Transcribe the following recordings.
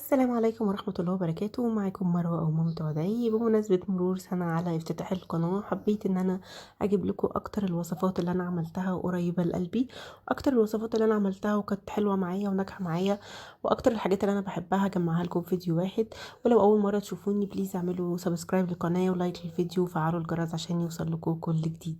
السلام عليكم ورحمة الله وبركاته. معاكم مروة أو مامة عدي. بمناسبة مرور سنة على افتتاح القناة، حبيت إن أنا أجيب لكم أكتر الوصفات اللي أنا عملتها وقريبة لقلبي، أكتر الوصفات اللي أنا عملتها وكانت حلوة معايا وناجحة معايا، وأكتر الحاجات اللي أنا بحبها أجمعها لكم في فيديو واحد. ولو أول مرة تشوفوني بليز اعملوا سبسكرايب للقناة ولايك للفيديو وفعلوا الجرس عشان يوصل لكم كل جديد.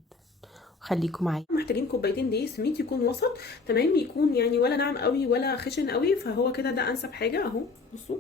خليكم معايا. محتاجين كوبايتين دقيق سميد يكون وسط، تمام، يكون يعني ولا ناعم قوي ولا خشن قوي، فهو كده ده انسب حاجه اهو. بصوا.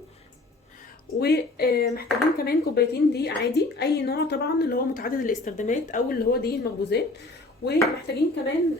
ومحتاجين كمان كوبايتين دقيق عادي اي نوع طبعا، اللي هو متعدد الاستخدامات او اللي هو دقيق المخبوزات. ومحتاجين كمان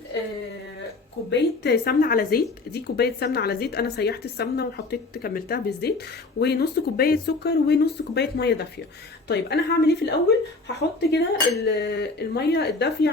كوبايه سمنه على زيت. دي كوبايه سمنه على زيت، انا سيحت السمنه وحطيت كملتها بالزيت. ونص كوبايه سكر ونص كوبايه ميه دافيه. طيب انا هعمل ايه في الاول؟ هحط كده الميه الدافيه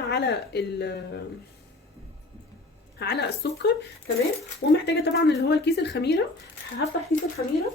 على السكر، تمام. ومحتاجه طبعا اللي هو الكيس الخميره. هفتح كيس الخميره.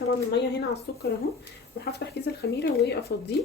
طبعا الميه هنا على السكر اهو، وهفتح كيس الخميره وافضيه،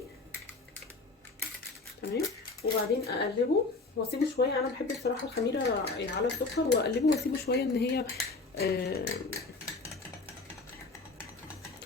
تمام. وبعدين اقلبه واسيبه شويه. انا بحب بصراحه الخميره على السكر، واقلبه واسيبه شويه ان هي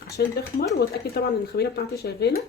عشان تخمر، واتاكد طبعا ان الخميره بتاعتي شغاله.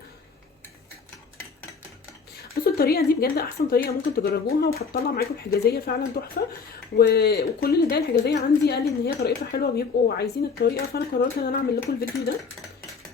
بصوا الطريقه دي بجد احسن طريقه ممكن تجربوها، وهتطلع معاكم الحجازيه فعلا تحفه. وكل اللي جاي الحجازيه عندي قال لي ان هي طريقتها حلوه، بيبقوا عايزين الطريقه، فانا قررت ان انا اعمل لكم الفيديو ده،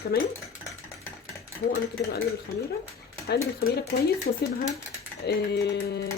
تمام. اهو انا كده بقلب الخميره. هقلب الخميره كويس واسيبها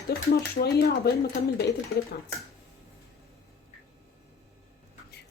تخمر شويه عقبال ما اكمل بقيه الحاجه بتاعتي.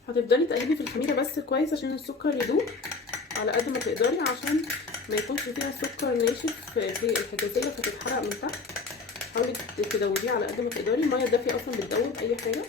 هتفضلي تقلبي في الخميره بس كويس عشان السكر يدوب على قد ما تقدري، عشان ما يكونش فيها سكر ناشف في الحجازيه فتتحرق من تحت. حاولي تدوبيه على قد ما تقدري. الميه الدافيه اصلا بتدوب اي حاجه،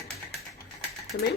تمام.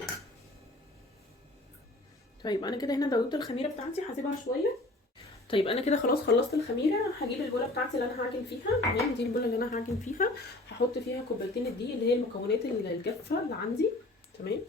طيب انا كده هنا دوبت الخميره بتاعتي، هسيبها شويه. طيب انا كده خلاص خلصت الخميره. هجيب البوله بتاعتي اللي انا هعجن فيها، تمام. دي البوله اللي انا هعجن فيها. هحط فيها كوبايتين الدقيق اللي هي المكونات الجافه اللي عندي، تمام.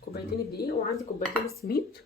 كوبايتين الدقيق، وعندي كوبايتين السميد،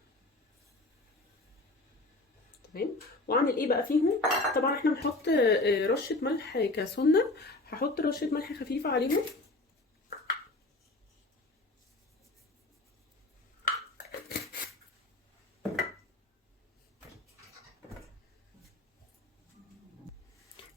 تمام. واعمل ايه بقى فيهم؟ طبعا احنا بنحط رشه ملح كسنه. هحط رشه ملح خفيفه عليهم.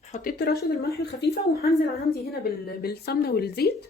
حطيت رشه الملح الخفيفه، وهنزل عندي هنا بالسمنه والزيت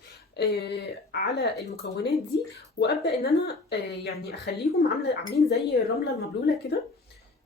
على المكونات دي. وابدا ان انا يعني اخليهم عاملين زي الرمله المبلوله كده،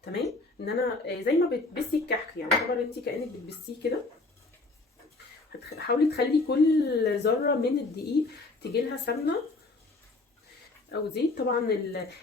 تمام. ان انا زي ما بتبسي الكحك، يعني طبعا انت كانك بتبسيه كده. حاولي تخلي كل ذره من الدقيق تجيلها سمنه او زيت. طبعا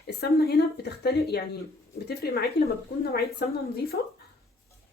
السمنه هنا بتختلف، يعني بتفرق معاكي لما بتكون نوعيه سمنه نظيفه،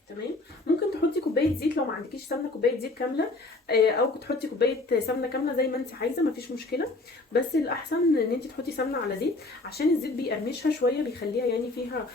تمام. ممكن تحطي كوبايه زيت لو ما عندكيش سمنه، كوبايه زيت كامله، او تحطي كوبايه سمنه كامله زي ما انت عايزه، مفيش مشكله. بس الاحسن ان انت تحطي سمنه على زيت، عشان الزيت بيقرمشها شويه، بيخليها يعني فيها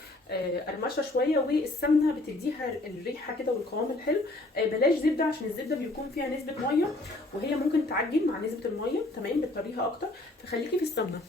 قرمشه شويه، والسمنه بتديها الريحه كده والقوام الحلو. بلاش زبده، عشان الزبده بيكون فيها نسبه ميه، وهي ممكن تعجن مع نسبه الميه، تمام، بتطريها اكتر. فخليكي في السمنه.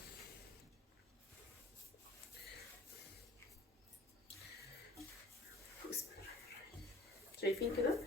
شايفين كده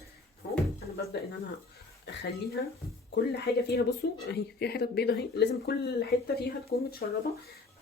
اهو. انا ببدا ان انا اخليها كل حاجه فيها، بصوا اهي فيها حتت بيضه اهي، لازم كل حته فيها تكون متشربه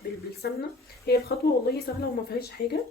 بالسمنه. هي الخطوه والله سهله وما فيهاش حاجه،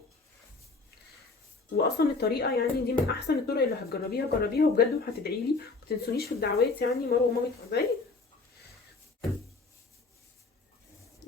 واصلا الطريقه يعني دي من احسن الطرق اللي هتجربيها. جربيها وبجد وهتدعي لي. ما تنسونيش في الدعوات، يعني مروه ومامة عباي.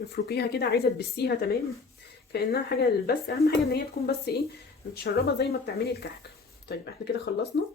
افركيها كده، عايزه تبسيها، تمام، كانها حاجه. بس اهم حاجه ان هي تكون بس ايه، متشربه زي ما بتعملي الكحك. طيب احنا كده خلصنا.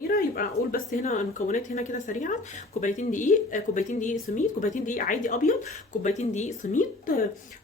يبقى اقول بس هنا المكونات هنا كده سريعا. كوبايتين دقيق، كوبايتين دقيق سميد، كوبايتين دقيق عادي ابيض، كوبايتين دقيق سميد،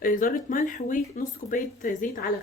ذره ملح، ونص كوبايه زيت على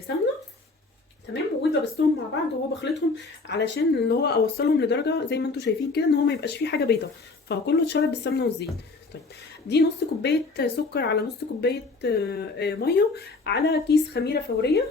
سمنه، تمام. وببستهم مع بعض وبخلطهم علشان اللي هو اوصلهم لدرجه زي ما انتم شايفين كده، ان هو ما يبقاش فيه حاجه بيضه، فكله اتشرب بالسمنه والزيت. طيب دي نص كوبايه سكر على نص كوبايه ميه على كيس خميره فوريه.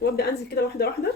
وابدا انزل كده واحده واحده.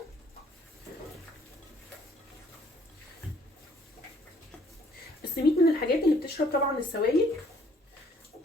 السميد من الحاجات اللي بتشرب طبعا السوائل،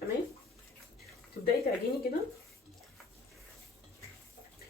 تمام. تبداي تعجني كده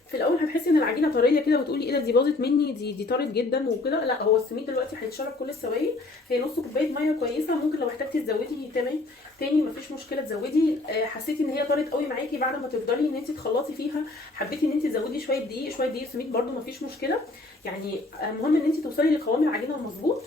في الاول هتحسي ان العجينه طريه كده وتقولي ايه ده دي باظت مني، دي طرت جدا وكده. لا، هو السميد دلوقتي هيتشرب كل السوائل. هي نص كوبايه ميه كويسه، ممكن لو احتجتي تزودي تمام تاني مفيش مشكله تزودي. حسيتي ان هي طرت قوي معاكي بعد ما تفضلي ان انت تخلصي فيها، حبيتي ان انت تزودي شويه دقيق، شويه دقيق سميد برده مفيش مشكله. يعني المهم ان انت توصلي لقوام العجينه المظبوط.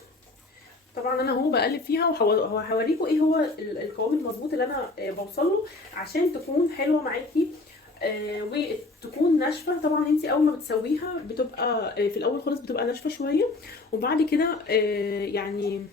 طبعا انا هو بقلب فيها وهوريكم ايه هو القوام المظبوط اللي انا بوصل له عشان تكون حلوه معاكي وتكون ناشفه. طبعا انت اول ما بتسويها بتبقى في الاول خالص بتبقى ناشفه شويه، وبعد كده يعني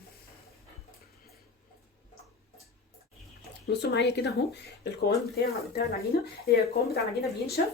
بصوا معايا كده اهو القوام بتاع العجينه. هي القوام بتاع العجينه بينشف،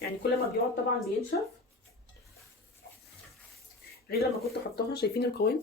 يعني كل ما بيقعد طبعا بينشف غير لما كنت حطاها. شايفين القوام؟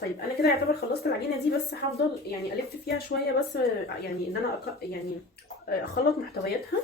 طيب انا كده يعتبر خلصت العجينه دي، بس هفضل يعني الف فيها شويه بس، يعني ان انا يعني اخلط محتوياتها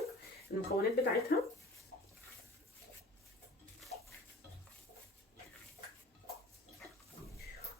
المكونات بتاعتها.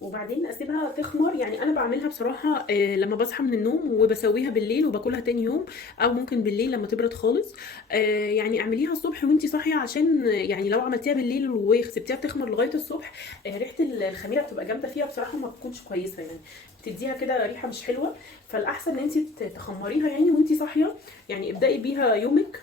وبعدين اسيبها تخمر. يعني انا بعملها بصراحه لما بصحى من النوم وبسويها بالليل وباكلها تاني يوم، او ممكن بالليل لما تبرد خالص. يعني اعمليها الصبح وانتي صاحيه، عشان يعني لو عملتيها بالليل وسبتيها تخمر لغايه الصبح ريحه الخميره بتبقى جامده فيها بصراحه وما بتكونش كويسه، يعني بتديها كده ريحه مش حلوه. فالاحسن ان انتي تخمريها يعني وانتي صاحيه. يعني ابدأي بيها يومك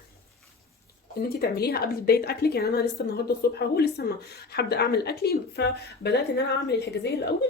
ان انت تعمليها قبل بدايه اكلك. يعني انا لسه النهارده الصبح اهو لسه ما هبدا اعمل اكلي، فبدات ان انا اعمل الحجازيه الاول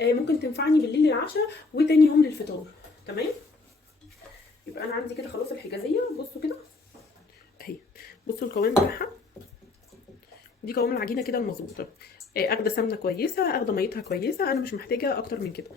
وممكن تنفعني بالليل للعشاء وتاني يوم للفطار. تمام، يبقى انا عندي كده خلاص الحجازيه. بصوا كده اهي، بصوا القوام بتاعها. دي قوام العجينه كده المظبوطه، اخده سمنه كويسه، اخده ميتها كويسه، انا مش محتاجه اكتر من كده.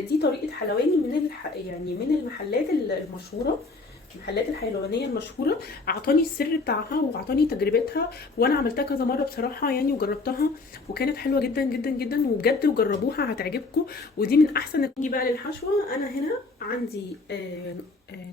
دي طريقه حلواني من يعني من المحلات المشهوره، المحلات الحلوانيه المشهوره. اعطاني السر بتاعها واعطاني تجربتها، وانا عملتها كذا مره بصراحه يعني وجربتها وكانت حلوه جدا جدا جدا وبجد، وجربوها هتعجبكم. ودي من احسن. نيجي بقى للحشوه. انا هنا عندي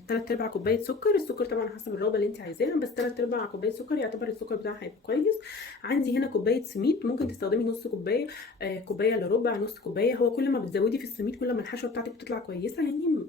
3/4 كوبايه سكر. السكر طبعا حسب الرغبه اللي انت عايزاها، بس 3/4 كوبايه سكر يعتبر السكر بتاعها هيبقى كويس. عندي هنا كوبايه سميد، ممكن تستخدمي نص كوبايه، كوبايه الا ربع، نص كوبايه. هو كل ما بتزودي في السميد كل ما الحشوه بتاعتك بتطلع كويسه،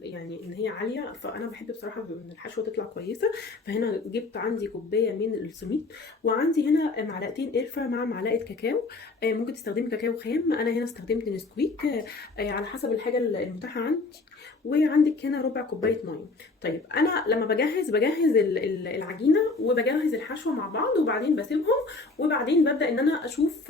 يعني ان هي عاليه. فانا بحب بصراحه ان الحشوه تطلع كويسه. فهنا جبت عندي كوبايه من السميد، وعندي هنا معلقتين قرفه مع معلقه كاكاو. ممكن تستخدمي كاكاو خام، انا هنا استخدمت نسكويك على حسب الحاجه المتاحه عندي. وعندك هنا ربع كوبايه ميه. طيب انا لما بجهز العجينه وبجهز الحشوه مع بعض وبعدين بسيبهم، وبعدين ببدا ان انا اشوف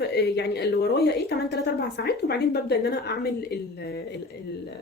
يعني اللي ورايا ايه كمان 3 4 ساعات، وبعدين ببدا ان انا اعمل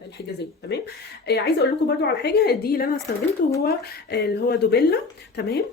الحجازيه. تمام. عايزه اقول لكم برده على حاجه. دي اللي انا استخدمته هو اللي هو دوبيلا. تمام،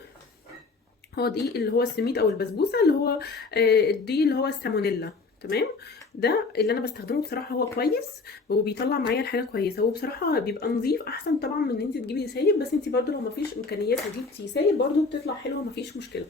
هو دي اللي هو السميد او البسبوسه اللي هو دي اللي هو السالمونيلا. تمام، ده اللي انا بستخدمه بصراحه. هو كويس وبيطلع معايا الحاجه كويسه، وبصراحه بيبقى نظيف احسن طبعا من ان انت تجيبي سايب. بس انت برده لو مفيش امكانيات وجبتي سايب برده بتطلع حلوه مفيش مشكله.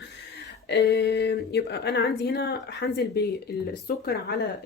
يبقى انا عندي هنا هنزل بالسكر على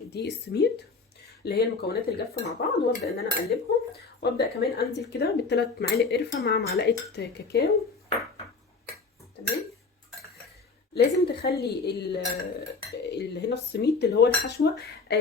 دي السميد اللي هي المكونات الجافه مع بعض، وابدا ان انا اقلبهم، وابدا كمان انزل كده بالثلاث معالق قرفه مع معلقه كاكاو. تمام، لازم تخلي هنا السميد اللي هو الحشوه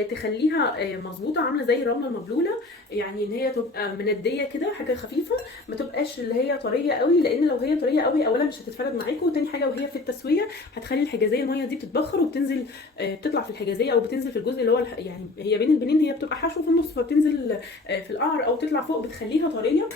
تخليها مظبوطه عامله زي الرمله المبلوله. يعني ان هي تبقى منديه كده، حاجه خفيفه، ما تبقاش اللي هي طريه قوي، لان لو هي طريه قوي اولا مش هتتفرد معاكم، وتاني حاجه وهي في التسويه هتخلي الحجازيه الميه دي بتتبخر وبتنزل بتطلع في الحجازيه او بتنزل في الجزء اللي هو يعني هي بين البنين، هي بتبقى حشو في النص فبتنزل في القعر او تطلع فوق بتخليها طريه.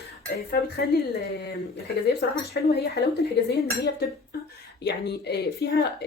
فبتخلي الحجازيه بصراحه مش حلوه. هي حلاوه الحجازيه ان هي بتبقى يعني فيها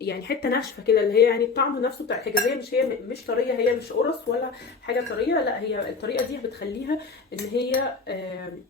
يعني حته ناشفه كده، اللي هي يعني الطعم نفسه بتاع الحجازيه مش طريه، هي مش قرص ولا حاجه طريه. لا، هي الطريقه دي بتخليها ان هي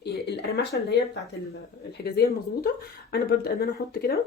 القرمشه اللي هي بتاعت الحجازيه المظبوطه. انا ببدا ان انا احط كده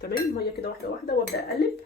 تمام ميه كده واحده واحده، وابدا اقلب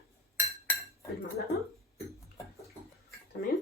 بالمعلقه. تمام،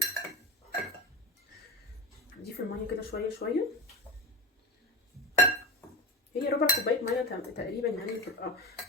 دي في الميه كده شويه شويه. هي ربع كوبايه ميه تقريبا يعني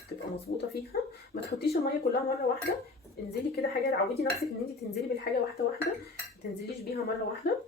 تبقى مظبوطه فيها. ما تحطيش الميه كلها مره واحده، انزلي كده حاجه، عودي نفسك ان انت تنزلي بالحاجه واحده واحده، ما تنزليش بيها مره واحده.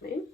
تمام،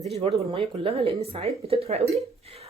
تنزليش برده بالميه كلها لان ساعات بتطرى قوي.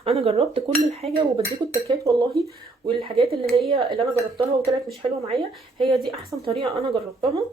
انا جربت كل الحاجه وبديكوا التكات والله، والحاجات اللي انا جربتها وطلعت مش حلوه معايا هي دي احسن طريقه انا جربتها.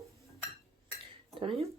تمام،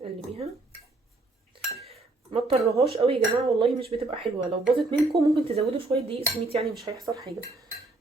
قلبيها، ما تطرهاش قوي يا جماعه والله مش بتبقى حلوه. لو باظت منكم ممكن تزودوا شويه دقيق سميد، يعني مش هيحصل حاجه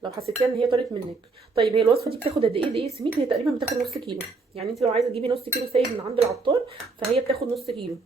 لو حسيتيها ان هي طارت منك. طيب هي الوصفه دي بتاخد قد ايه دقيق سميد؟ هي تقريبا بتاخد نص كيلو، يعني انت لو عايزه تجيبي نص كيلو سايب من عند العطار فهي بتاخد نص كيلو.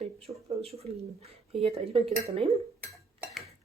طيب شوف هي تقريبا كده تمام.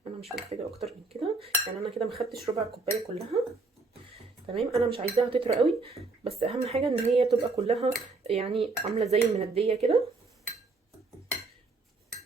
انا مش محتاجه اكتر من كده، يعني انا كده ما خدتش ربع الكوبايه كلها. تمام، انا مش عايزاها تطرى قوي، بس اهم حاجه ان هي تبقى كلها يعني عامله زي المنديه كده.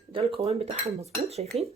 ده القوام بتاعها المظبوط، شايفين؟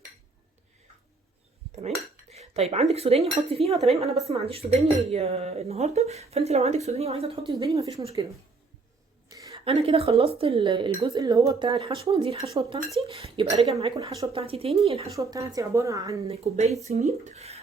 تمام. طيب عندك سوداني حطي فيها، تمام. انا بس ما عنديش سوداني النهارده، فانت لو عندك سوداني وعايزه تحطي سوداني مفيش مشكله. انا كده خلصت الجزء اللي هو بتاع الحشوه دي، الحشوه بتاعتي. يبقى راجع معاكم الحشوه بتاعتي تاني. الحشوه بتاعتي عباره عن كوبايه سميد،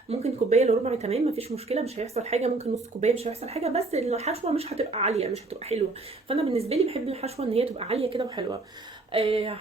ممكن كوبايه الا ربع، تمام مفيش مشكله مش هيحصل حاجه، ممكن نص كوبايه مش هيحصل حاجه، بس الحشوه مش هتبقى عاليه مش هتبقى حلوه. فانا بالنسبه لي بحب الحشوه ان هي تبقى عاليه كده وحلوه.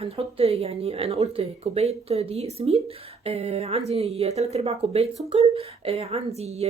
هنحط يعني انا قلت كوبايه دقيق سميد، عندي 3/4 كوبايه سكر، عندي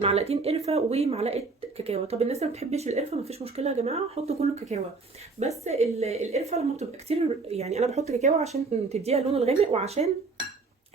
معلقتين قرفه ومعلقه كاكاو. طب الناس اللي ما بتحبش القرفه مفيش مشكله يا جماعه، حطوا كله كاكاو، بس القرفه لما بتبقى كتير، يعني انا بحط كاكاو عشان تديها اللون الغامق، وعشان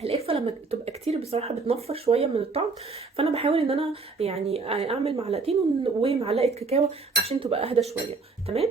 القرفه لما تبقى كتير بصراحه بتنفر شويه من الطعم. فانا بحاول ان انا يعني اعمل معلقتين ومعلقه كاكاو عشان تبقى اهدى شويه. تمام.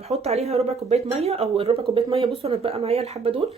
بحط عليها ربع كوبايه ميه، او الربع كوبايه ميه. بصوا انا بقى معايا الحبه دول،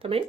تمام.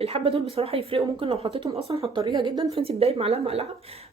الحبه دول بصراحه يفرقوا، ممكن لو حطيتهم اصلا هتطريها جدا، فانت بدايه معلقه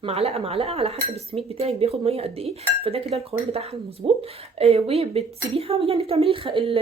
معلقه على حسب السميد بتاعك بياخد ميه قد ايه. فده كده القوام بتاعها المظبوط. وبتسيبيها يعني بتعملي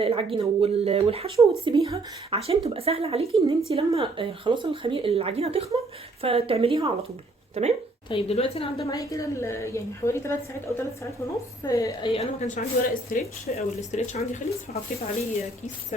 العجينه والحشو وتسيبيها عشان تبقى سهله عليكي ان انت لما خلاص العجينه تخمر فتعمليها على طول. تمام. طيب دلوقتي انا عدى معايا كده يعني حوالي 3 ساعات او 3 ساعات ونص. انا ما كانش عندي ورق استريتش، او الاستريتش عندي خلص، فحطيت عليه كيس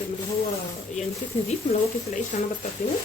من اللي هو يعني كيس نضيف من اللي هو كيس العيش اللي انا بستخدمه.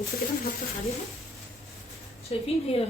بصوا كده هفتح عليها، شايفين هي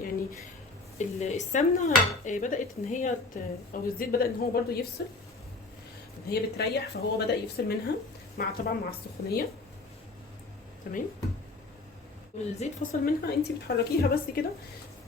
يعني السمنه بدات ان هي او الزيت بدا ان هو برده يفصل، ان هي بتريح، فهو بدا يفصل منها طبعا مع السخونيه. تمام، الزيت فصل منها، انت بتحركيها بس كده.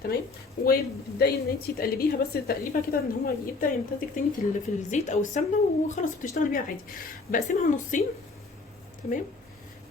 تمام، وبتبداي ان انت تقلبيها بس تقليبها كده ان هو يبدا يمتزج تاني في الزيت او السمنه، وخلاص بتشتغلي بيها عادي. بقسمها نصين، تمام.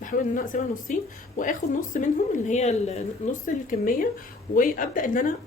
بحاول ان انا اقسمها نصين واخد نص منهم اللي هي نص الكميه، وابدا ان انا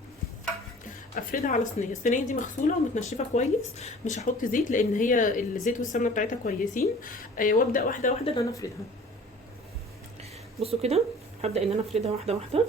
افردها على صينيه. الصينيه دي مغسوله ومتنشفه كويس، مش هحط زيت لان هي الزيت والسمنه بتاعتها كويسين. وابدا واحده واحده ان انا افردها. بصوا كده هبدا ان انا افردها واحده واحده.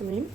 تمام،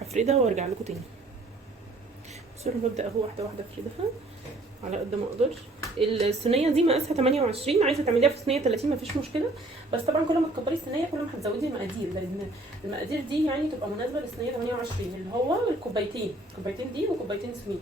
هفردها وارجع لكم تاني. بصوا انا ببدا اهو واحده واحده افردها على قد ما اقدر. الصينيه دي مقاسها 28، عايزه تعمليها في صينيه 30 مفيش مشكله، بس طبعا كل ما تكبري الصينيه كل ما هتزودي المقادير، لان المقادير دي يعني تبقى مناسبه للصينيه 28 اللي هو الكوبايتين دي وكوبايتين سميد.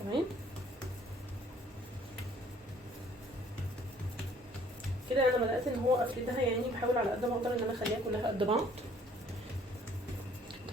تمام كده انا بدات ان هو افردها، يعني بحاول على قد ما اقدر ان انا اخليها كلها قد بعض.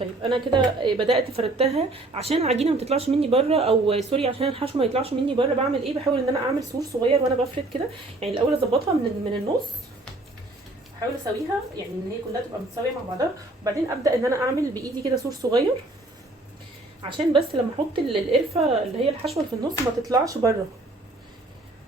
طيب انا كده بدات فردتها عشان العجينه ما تطلعش مني بره، او سوري عشان الحشو ما يطلعش مني بره. بعمل ايه؟ بحاول ان انا اعمل سور صغير وانا بفرد كده، يعني الاول اظبطها من النص، بحاول اسويها يعني ان هي كلها تبقى متساويه مع بعضها، وبعدين ابدا ان انا اعمل بايدي كده سور صغير عشان بس لما احط القرفه اللي هي الحشوه اللي في النص ما تطلعش بره،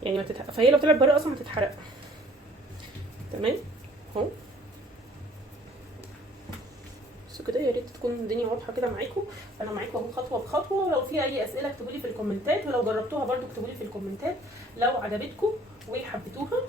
يعني فهي لو طلعت بره اصلا هتتحرق. تمام اهو. بس كده يا ريت تكون الدنيا واضحه كده معاكم. انا معاكم اهو خطوه بخطوه، ولو في اي اسئله اكتبوا لي في الكومنتات، ولو جربتوها برده اكتبوا لي في الكومنتات لو عجبتكم وحبيتوها.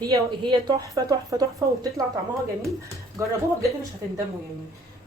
هي تحفه تحفه تحفه، وبتطلع طعمها جميل، جربوها بجد مش هتندموا.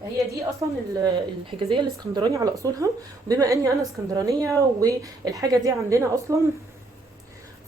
يعني هي دي اصلا الحجازيه الاسكندراني على اصولها، وبما اني انا اسكندرانيه والحاجه دي عندنا اصلا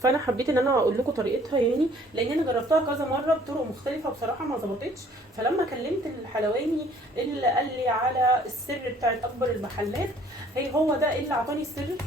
فانا حبيت ان انا اقول لكم طريقتها يعني، لان انا جربتها كذا مره بطرق مختلفه بصراحه ما ظبطتش. فلما كلمت الحلواني اللي قال لي على السر بتاعت اكبر المحلات، هو ده اللي اعطاني السر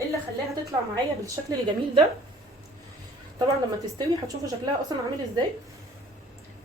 اللي خلاها تطلع معايا بالشكل الجميل ده. طبعا لما تستوي هتشوفوا شكلها اصلا عامل ازاي.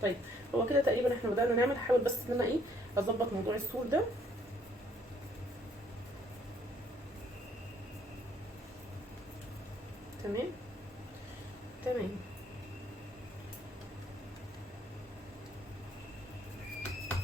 طيب هو كده تقريبا احنا بدأنا نعمل. هحاول بس ان انا ايه اظبط موضوع السور ده. تمام تمام.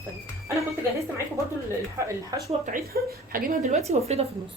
طيب انا كنت جهزت معاكم برضو الحشوه بتاعتها، هجيبها دلوقتي وافردها في النص.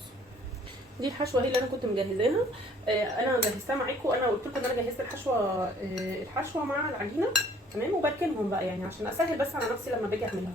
دي الحشوه هي اللي انا كنت مجهزاها. انا جهزتها معاكم. انا قلت لكم ان انا جهزت الحشوه مع العجينه. تمام. وبركنهم بقى يعني عشان اسهل بس على نفسي لما باجي اعملها.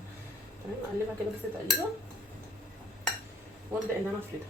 تمام. اقلبها كده بس تقليبه وابدا ان انا افردها.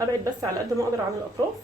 ابعد بس على قد ما اقدر عن الاطراف.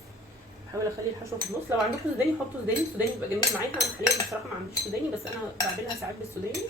احاول اخلي الحشوه في النص. لو عندكم سوداني حطوا سوداني، السوداني بيبقى جميل معاها. انا حاليا بصراحه ما عنديش سوداني، بس انا بعملها ساعات بالسوداني.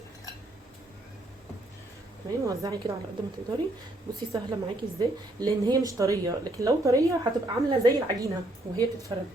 تمام. وزعي كده على قد ما تقدري. بصي سهله معاكي ازاي، لان هي مش طريه، لكن لو طريه هتبقى عامله زي العجينه وهي بتتفرد،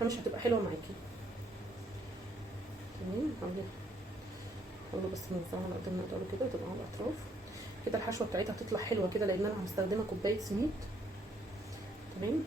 فمش هتبقى حلوه معاكي. تمام. حاولوا بس نوزعها على قد ما نقدر كده تبقى على الاطراف كده. الحشوه بتاعتها هتطلع حلوه كده لان انا هستخدمها كوبايه سميد. تمام.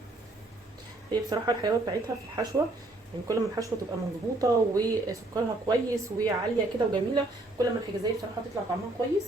هي بصراحه الحلاوه بتاعتها في الحشوه، يعني كل ما الحشوه تبقى مظبوطه وسكرها كويس وعاليه كده وجميله، كل ما الحجازيه بصراحه تطلع طعمها كويس.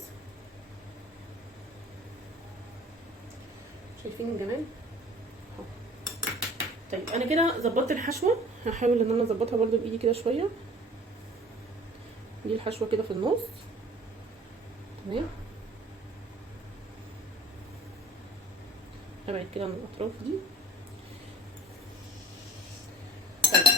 شايفين الجمال؟ طيب انا كده ظبطت الحشوه. هحاول ان انا اظبطها برده بايدي كده شويه. دي الحشوه كده في النص. تمام. ابعد كده من الاطراف دي.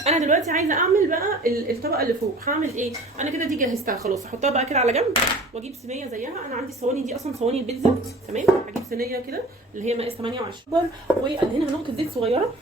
انا دلوقتي عايزه اعمل بقى الطبقه اللي فوق. هعمل ايه؟ انا كده دي جهزتها خلاص. هحطها بقى كده على جنب واجيب صينيه زيها. انا عندي الصواني دي اصلا صواني البيتزا. تمام. هجيب صينيه كده اللي هي مقاس 28 وادهنها نقطه زيت صغيره،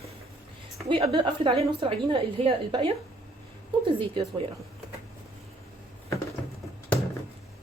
وابدا افرد عليها نص العجينه اللي هي الباقيه، نقطه زيت كده صغيره اهو.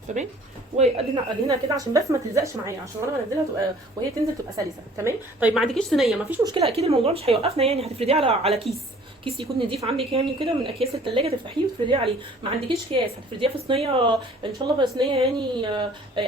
تمام. وادهنها كده عشان بس ما تلزقش معايا، عشان وانا بنزلها تبقى وهي تنزل تبقى سلسه. تمام. طيب ما عندكيش صينيه مفيش مشكله، اكيد الموضوع مش هيوقفنا يعني. هتفرديه على كيس يكون نضيف عندك يعني كده من اكياس الثلاجه، تفتحيه وتفرديه عليه. ما عندكيش اكياس هتفرديها في صينيه ان شاء الله، في صينيه يعني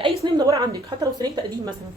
اي صينيه مدوره عندك، حتى لو صينيه تقديم مثلا.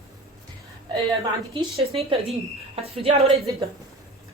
ما عندكيش صينيه تقديم هتفرديها على ورقه زبده.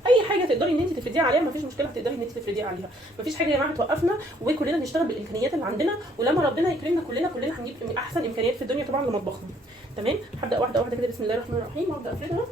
اي حاجه تقدري ان انت تفرديها عليها مفيش مشكله، هتقدري ان انت تفرديها عليها. مفيش حاجه يا جماعه توقفنا، وكلنا نشتغل بالامكانيات اللي عندنا. ولما ربنا يكرمنا كلنا هنجيب احسن امكانيات في الدنيا طبعا لمطبخنا. تمام. هبدا واحده واحده كده. بسم الله الرحمن الرحيم. وابدا افردها.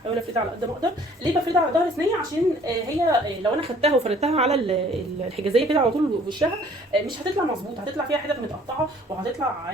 احاول افردها على قد ما اقدر. ليه بفردها على ظهر صينيه؟ عشان هي لو انا خدتها وفردتها على الحجازيه كده على طول وشها مش هتطلع مظبوط، هتطلع فيها حتت متقطعه، وهتطلع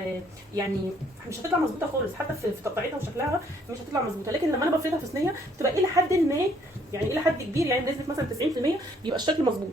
يعني مش هتطلع مظبوطه خالص، حتى في تقطيعتها وشكلها مش هتطلع مظبوطه. لكن لما انا بفردها في صينيه بتبقى الى حد ما، يعني الى حد كبير، يعني بنسبه مثلا 90% بيبقى الشكل مظبوط.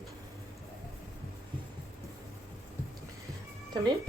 تمام.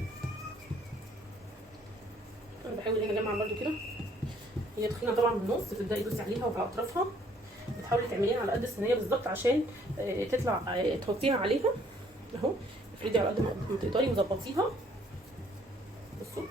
انا بحاول هنا اجمع برده كده. هي تخينه طبعا من النص، تبداي تدوسي عليها وعلى اطرافها، بتحاولي تعمليها على قد الصينيه بالظبط عشان تطلع تحطيها عليها اهو. افردي على قد ما تقدري وظبطيها. بصوا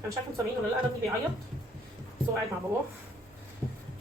انا مش عارفه انتوا سامعين ولا لا، انا ابني بيعيط بس هو قاعد مع باباه.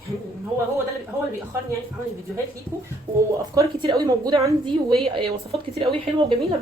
يعني هو ده اللي بيأخرني يعني في عمل الفيديوهات ليكوا. وافكار كتير قوي موجوده عندي ووصفات كتير قوي حلوه وجميله،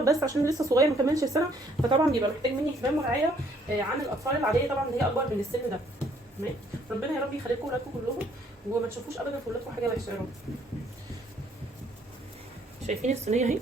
بس عشان لسه صغير ما كملش السنه، فطبعا بيبقى محتاج مني اهتمام ورعايه عن الاطفال العاديه طبعا اللي هي اكبر من السن ده. تمام. ربنا يا رب يخليكم ولادكم كلهم، وما تشوفوش ابدا في ولادكم حاجه وحشه يا رب. شايفين الصينيه اهي؟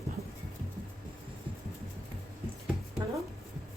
انا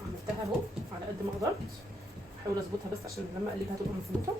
عملتها اهو على قد ما قدرت. احاول اظبطها بس عشان لما اقلبها تبقى مظبوطه.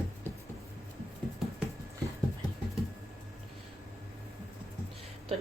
طيب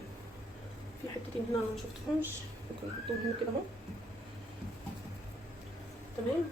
في حتتين هنا انا ما شفتهمش، ممكن نحطهم هنا كده اهو. تمام.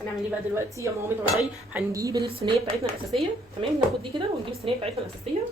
هنعمل ايه بقى دلوقتي يا مامة عدي؟ هنجيب الصينيه بتاعتنا الاساسيه. تمام. ناخد دي كده ونجيب الصينيه بتاعتنا الاساسيه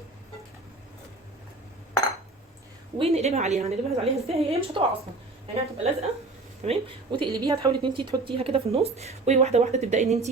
ونقلبها عليها. هنقلبها عليها ازاي؟ هي مش هتقع اصلا، يعني هتبقى لازقه. تمام. وتقلبيها، تحاولي ان انت تحطيها كده في النص، وواحده واحده تبداي ان انت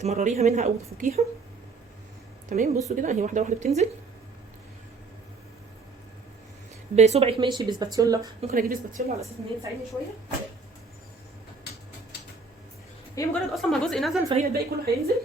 تمرريها منها او تفكيها. تمام. بصوا كده اهي واحده واحده بتنزل. بصبعك ماشي، بسباتيولا، ممكن اجيب سباتيولا على اساس ان هي تساعدني شويه. هي مجرد اصلا ما جزء نزل فهي الباقي كله هينزل.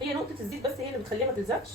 هي نقطه الزيت بس هي اللي بتخليها ما تلزقش.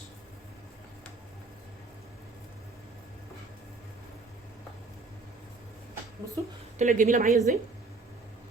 بصوا طلعت جميله معايا ازاي،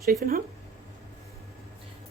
شايفينها؟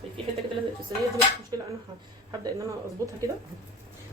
طيب في حته كده لازقه في الصينيه دي مش مشكله، انا هبدا ان انا اظبطها كده.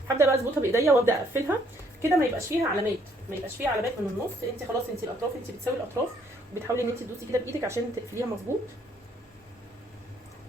هبدا بقى اظبطها بايديا وابدا اقفلها كده، ما يبقاش فيها علامات، ما يبقاش فيها علامات من النص. انت خلاص انت الاطراف، انت بتساوي الاطراف وبتحاولي ان انت تدوسي كده بايدك عشان تقفليها مظبوط.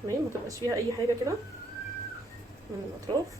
تمام، ما تبقاش فيها اي حاجه كده من الاطراف.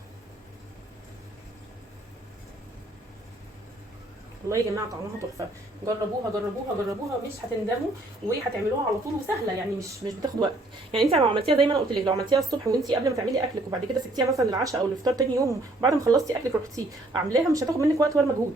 والله يا جماعه طعمها تحفه، جربوها جربوها جربوها، مش هتندموا، وهتعملوها على طول وسهله يعني، مش بتاخد وقت. يعني انت لو عملتيها زي ما انا قلت لك، لو عملتيها الصبح وانت قبل ما تعملي اكلك، وبعد كده سبتيها مثلا العشاء او الافطار تاني يوم، بعد ما خلصتي اكلك رحتي عاملاها، مش هتاخد منك وقت ولا مجهود.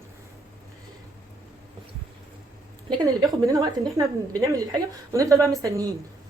لكن اللي بياخد مننا وقت ان احنا بنعمل الحاجه ونفضل بقى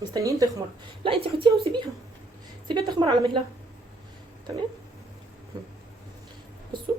مستنيين تخمر. لا انت حطيها وسيبيها، سيبيها تخمر على مهلها. تمام. بصوا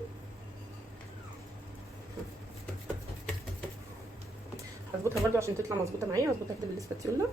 هظبطها برده عشان تطلع مظبوطه معايا، هظبطها كده بالاسباتيولا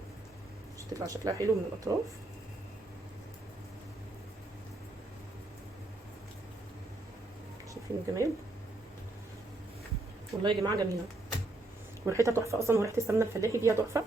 عشان تطلع شكلها حلو من الاطراف. شايفين الجمال؟ والله يا جماعه جميله وريحتها تحفه اصلا، وريحه السمنه الفلاحي فيها تحفه.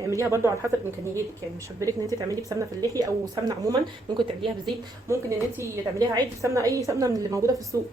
اعمليها برده على حسب امكانياتك، يعني مش هجبرك ان انت تعملي بسمنه فلاحي او سمنه عموما، ممكن تعمليها بزيت، ممكن ان انت تعمليها عادي بسمنه، اي سمنه من اللي موجوده في السوق،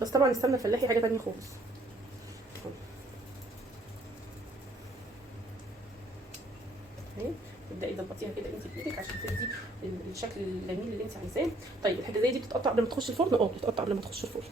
بس طبعا السمنه الفلاحي حاجه ثانيه خالص. تبداي تظبطيها كده انت بايدك عشان تدي الشكل الجميل اللي انت عايزاه. طيب الحاجه زي دي بتتقطع قبل ما تخش الفرن؟ بتتقطع قبل ما تخش الفرن.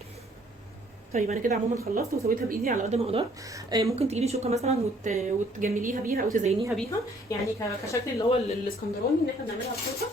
طيب انا كده عموما خلصت وسويتها بايدي على قد ما اقدر. ممكن تجيبي شوكه مثلا وتجمليها بيها او تزينيها بيها، يعني كشكل اللي هو الاسكندراني ان احنا بنعملها بشوكه.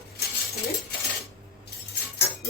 تمام.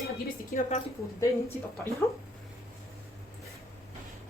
هتجيبي السكينه بتاعتك وتبداي ان انت تقطعيها.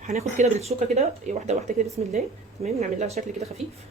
هناخد كده بالشوكه كده واحده واحده كده بسم الله. تمام، نعمل لها شكل كده خفيف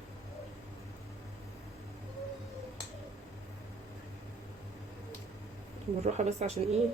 بالراحه بس عشان ايه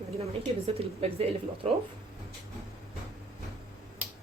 العجينه معاكي، بالذات الاجزاء اللي في الاطراف.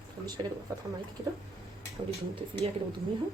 متخليش حاجه تبقى فاتحه معاكي كده، حاولي تقفليها كده وتضميها.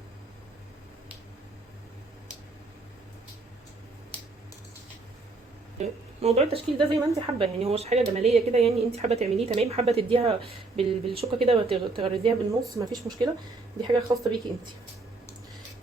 موضوع التشكيل ده زي ما انت حابه، يعني هو مش حاجه جماليه كده، يعني انت حابه تعمليه تمام، حابه تديها بالشوكه كده وتغرزيها بالنص مفيش مشكله، دي حاجه خاصه بيكي انت.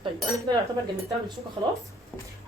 طيب انا كده يعتبر جملتها بالشوكه خلاص.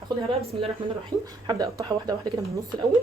هاخدها بقى بسم الله الرحمن الرحيم، هبدا اقطعها واحده واحده كده من النص الاول،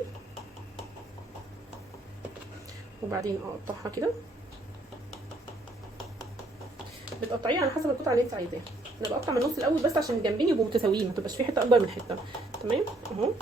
وبعدين اقطعها كده. بتقطعيها على حسب القطعه اللي انت عايزاها. انا بقطع من النص الاول بس عشان الجنبين يبقوا متساويين، ما تبقاش في حته اكبر من حته. تمام اهو.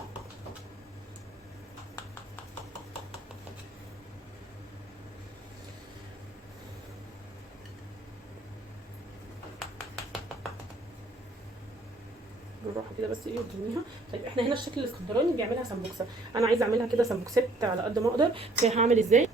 بالراحه كده بس ايه وتدهنيها. طيب احنا هنا الشكل الاسكندراني بيعملها سمبوكسه، انا عايزه اعملها كده سمبوكسات على قد ما اقدر. هعمل ازاي؟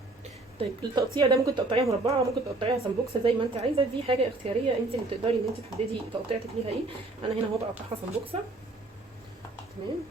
طيب التقطيع ده ممكن تقطعيها مربعه، ممكن تقطعيها سمبوكسه زي ما انت عايزه، دي حاجه اختياريه انت اللي تقدري ان انت تحددي تقطيعتك ليها ايه. انا هنا اهو بقطعها سمبوكسه. تمام.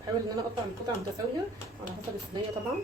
بحاول ان انا اقطع القطع متساويه على حسب الصينيه طبعا.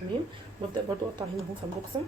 تمام. وابدا برضو اقطع هنا اهو سمبوكسه.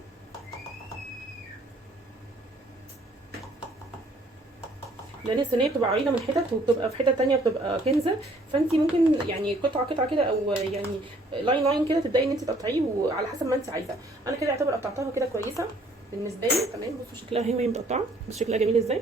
لان الصينيه بتبقى عريضه من حتت وبتبقى في حتت تانية بتبقى كنزه، فانت ممكن يعني قطعه قطعه كده او يعني لاين كده تبداي ان انت تقطعيه وعلى حسب ما انت عايزه. انا كده اعتبر قطعتها كده كويسه بالنسبه لي. تمام. بصوا شكلها اهي وهي متقطعه، بس شكلها جميل ازاي.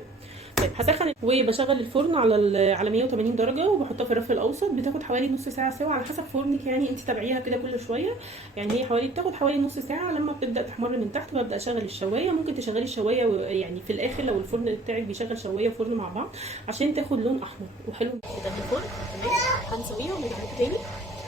طيب هسخن وبشغل الفرن على 180 درجه وبحطها في الرف الاوسط، بتاخد حوالي نص ساعه سوا على حسب فرنك، يعني انت تابعيها كده كل شويه. يعني هي بتاخد حوالي نص ساعه. لما بتبدا تحمر من تحت ببدا اشغل الشوايه. ممكن تشغلي الشوايه يعني في الاخر لو الفرن بتاعك بيشغل شوايه وفرن مع بعض عشان تاخد لون احمر وحلو كده في الفرن. تمام. هنسويها ونرجع تاني.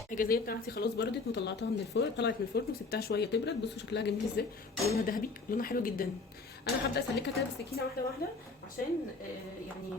الحجازيه بتاعتي خلاص بردت وطلعتها من الفرن، طلعت من الفرن وسبتها شويه تبرد. بصوا شكلها جميل ازاي، لونها ذهبي، لونها حلو جدا. انا هبدا اسلكها كده بالسكينه واحده واحده عشان يعني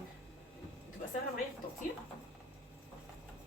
تبقى سهله معايا في التقطيع.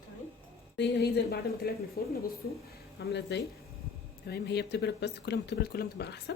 تمام. هي زي بعد ما طلعت من الفرن بصوا عامله ازاي. تمام. هي بتبرد، بس كل ما بتبرد كل ما تبقى احسن.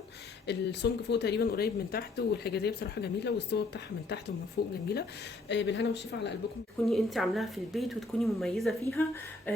السمك فوق تقريبا قريب من تحت، والحجازيه بصراحه جميله، والسوا بتاعها من تحت ومن فوق جميله. بالهنا والشفا على قلبكم، تكوني انت عاملاها في البيت وتكوني مميزه فيها.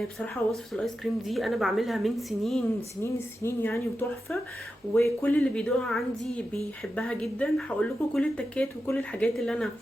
بصراحه وصفه الايس كريم دي انا بعملها من سنين سنين السنين يعني، وتحفه، وكل اللي بيدوقها عندي بيحبها جدا. هقول لكم كل التكات وكل الحاجات اللي انا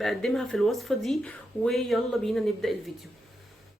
بقدمها في الوصفه دي، ويلا بينا نبدا الفيديو.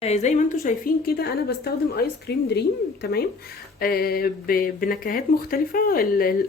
زي ما انتم شايفين كده انا بستخدم ايس كريم دريم. تمام. بنكهات مختلفة،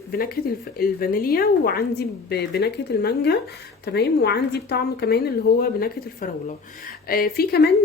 بنكهة الفانيليا، وعندي بنكهة المانجا. تمام. وعندي بطعم كمان اللي هو بنكهة الفراولة. في كمان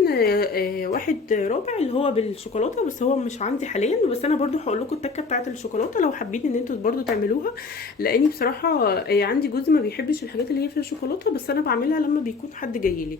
واحد رابع اللي هو بالشوكولاتة، بس هو مش عندي حاليا. بس انا برضو هقول لكم التكة بتاعت الشوكولاتة لو حابين ان انتوا برضو تعملوها، لاني بصراحة عندي جوزي ما بيحبش الحاجات اللي هي فيها شوكولاتة، بس انا بعملها لما بيكون حد جاي لي.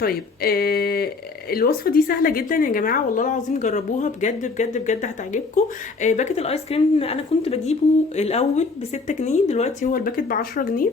طيب الوصفه دي سهله جدا يا جماعه، والله العظيم جربوها بجد بجد بجد هتعجبكم. باكت الايس كريم انا كنت بجيبه الاول ب6 جنيه، دلوقتي هو الباكت ب10 جنيه.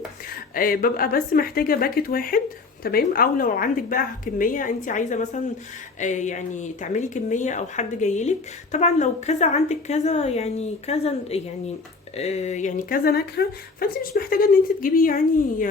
ببقى بس محتاجه باكت واحد. تمام. او لو عندك بقى كميه انت عايزه مثلا يعني تعملي كميه او حد جايلك، طبعا لو كذا عندك كذا يعني كذا يعني كذا نكهه، فانت مش محتاجه ان انت تجيبي يعني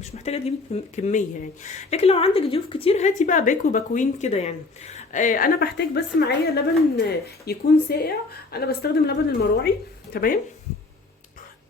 مش محتاجه تجيبي كميه يعني. لكن لو عندك ضيوف كتير هاتي بقى باكو باكوين كده يعني. انا بحتاج بس معايا لبن يكون ساقع. انا بستخدم لبن المراعي. تمام.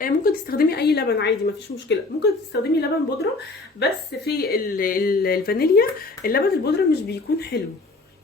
ممكن تستخدمي اي لبن عادي مفيش مشكله، ممكن تستخدمي لبن بودره، بس في الفانيليا اللبن البودره مش بيكون حلو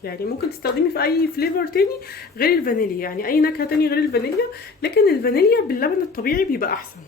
يعني. ممكن تستخدمي في اي فليفر تاني غير الفانيليا، يعني اي نكهه تاني غير الفانيليا، لكن الفانيليا باللبن الطبيعي بيبقى احسن.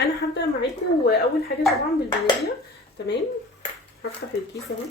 انا هبدا معاكم اول حاجه طبعا بالفانيليا. تمام. هفتح الكيس اهو.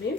تمام.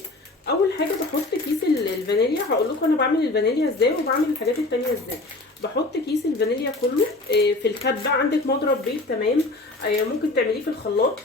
اول حاجه بحط كيس الفانيليا. هقول لكم انا بعمل الفانيليا ازاي وبعمل الحاجات التانية ازاي. بحط كيس الفانيليا كله في الكبه. عندك مضرب بيض تمام، ممكن تعمليه في الخلاط،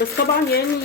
بس طبعا يعني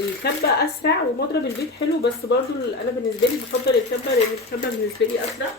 الكبه اسرع، ومضرب البيض حلو، بس برضو انا بالنسبه لي بفضل الكبه، لان الكبه بالنسبه لي اسرع.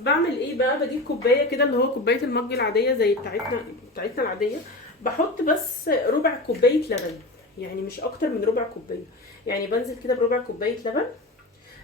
بعمل ايه بقى؟ بجيب كوبايه كده اللي هو كوبايه المج العاديه زي بتاعتنا العاديه. بحط بس ربع كوبايه لبن، يعني مش اكتر من ربع كوبايه. يعني بنزل كده بربع كوبايه لبن.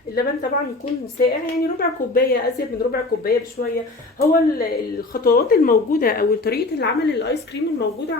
اللبن طبعا يكون ساقع، يعني ربع كوبايه، ازيد من ربع كوبايه بشويه. هو الخطوات الموجوده او طريقه العمل الايس كريم الموجوده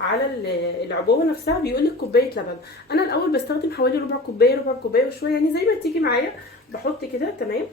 على العبوه نفسها بيقول لك كوبايه لبن. انا الاول بستخدم حوالي ربع كوبايه، ربع كوبايه وشويه، يعني زي ما تيجي معايا. بحط كده. تمام.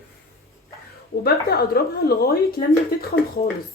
وببدا اضربها لغايه لما تدخل خالص،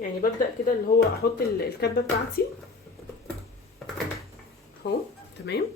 يعني ببدا كده اللي هو احط الكبه بتاعتي اهو. تمام.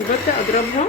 وببدا اضربها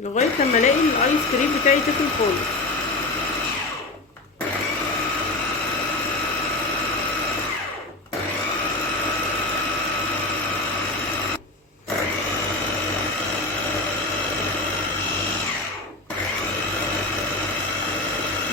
لغايه لما الاقي الايس كريم بتاعي تاكل خالص.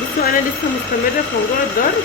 بصوا انا لسه مستمره في موضوع الضرب.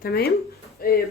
تمام.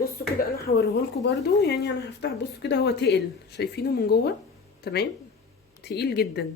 بصوا كده انا هوريه لكم برده، يعني انا هفتح. بصوا كده هو تقل، شايفينه من جوه. تمام. تقيل جدا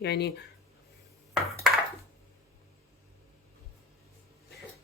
يعني.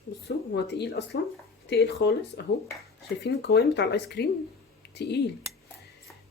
بصوا هو تقيل اصلا، تقيل خالص اهو. شايفين القوام بتاع الايس كريم تقيل.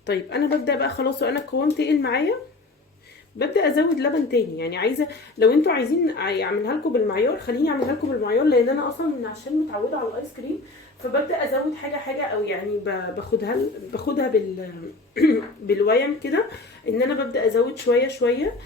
طيب انا ببدا بقى خلاص، وانا القوام تقل معايا ببدا ازود لبن تاني. يعني عايزه لو انتوا عايزين اعملها لكم بالمعيار خليني اعملها لكم بالمعيار، لان انا اصلا عشان متعوده على الايس كريم فببدا ازود حاجه حاجه، او يعني باخدها بالويم كده، ان انا ببدا ازود شويه شويه.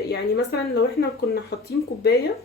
يعني مثلا لو احنا كنا حاطين كوبايه،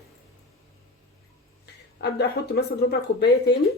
ابدا احط مثلا ربع كوبايه تاني.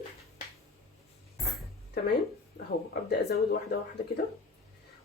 تمام. اهو ابدا ازود واحده واحده كده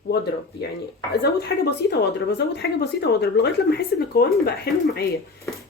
واضرب، يعني ازود حاجه بسيطه واضرب، ازود حاجه بسيطه واضرب لغايه لما احس ان القوام بقى حلو معايا.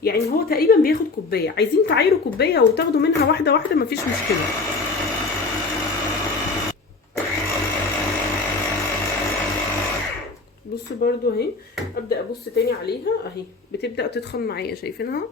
يعني هو تقريبا بياخد كوبايه، عايزين تعايروا كوبايه وتاخدوا منها واحده واحده مفيش مشكله. بصوا برضو اهي، ابدا ابص تاني عليها اهي بتبدا تتخن معايا، شايفينها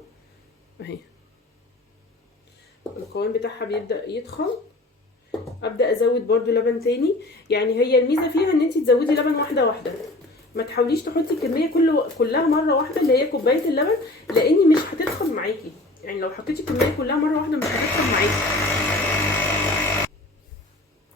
اهي القوام بتاعها بيبدا يتخن. ابدا ازود برضو لبن تاني. يعني هي الميزه فيها ان انت تزودي لبن واحده واحده، ما تحاوليش تحطي كميه كلها مره واحده اللي هي كوبايه اللبن، لاني مش هتدخل معاكي. يعني لو حطيتي الكميه كلها مره واحده مش هتدخل معاكي.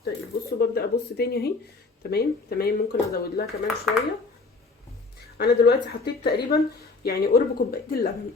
طيب بصوا ببدا ابص تاني اهي. تمام تمام، ممكن ازود لها كمان شويه. انا دلوقتي حطيت تقريبا يعني قرب كوبايه اللبن.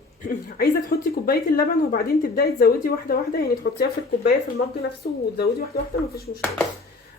عايزه تحطي كوبايه اللبن وبعدين تبداي تزودي واحده واحده، يعني تحطيها في الكوبايه في المج نفسه وتزودي واحده واحده، مفيش مشكله.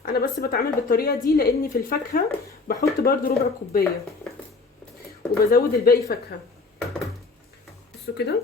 انا بس بتعامل بالطريقه دي لان في الفاكهه بحط برده ربع كوبايه وبزود الباقي فاكهه. بصوا كده.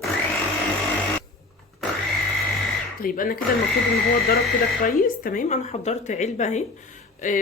طيب انا كده المفروض ان هو اتضرب كده كويس. تمام، انا حضرت علبه اهي.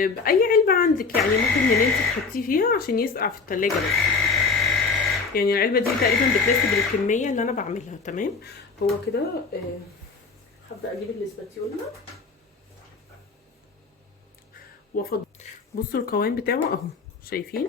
باي علبه عندك، يعني ممكن ان انت تحطيه فيها عشان يسقع في التلاجة بس. يعني العلبه دي تقريبا بتناسب الكميه اللي انا بعملها. تمام، هو كده. هبدا اجيب الاسباتيولا وافضل. بصوا القوام بتاعه اهو، شايفين؟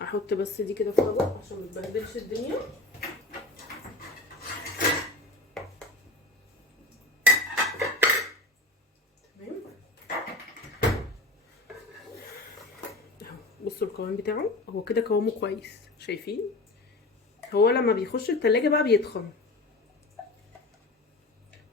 هحط بس دي كده في طبق عشان ما تبهدلش الدنيا. تمام، بصوا القوام بتاعه هو كده، قوامه كويس، شايفين؟ هو لما بيخش التلاجة بقى بيتخن.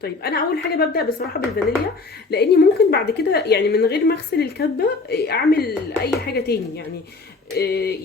طيب انا اول حاجه ببدا بصراحه بالفانيليا، لاني ممكن بعد كده يعني من غير ما اغسل الكبه اعمل اي حاجه تاني.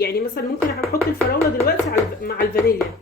يعني مثلا ممكن احط الفراوله دلوقتي مع الفانيليا،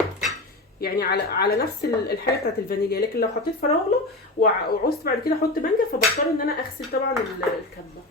يعني على نفس الحاجه بتاعت الفانيليا. لكن لو حطيت فراوله وعوزت بعد كده احط مانجا فبضطر ان انا اغسل طبعا الكبه.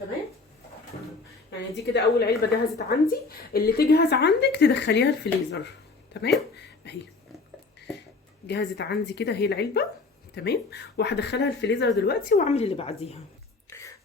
تمام، يعني دي كده اول علبه جهزت عندي. اللي تجهز عندك تدخليها الفريزر. تمام، اهي جهزت عندي كده هي العلبه. تمام، وهدخلها الفريزر دلوقتي واعمل اللي بعديها.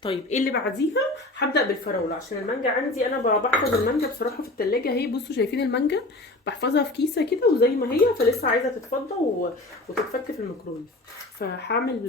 طيب ايه اللي بعديها؟ هبدا بالفراوله عشان المانجا عندي انا بحفظ المانجا بصراحه في التلاجة اهي. بصوا شايفين المانجا؟ بحفظها في كيسه كده وزي ما هي، فلسه عايزه تتفضى وتتفك في الميكرويف. فهعمل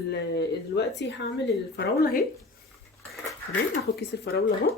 دلوقتي هعمل الفراوله اهي. تمام، هاخد كيس الفراوله اهو.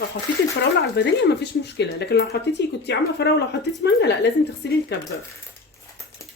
لو حطيتي الفراوله على الفانيليا مفيش مشكله، لكن لو حطيتي كنتي عامله فراوله وحطيتي مانجا لا، لازم تغسلي الكبه.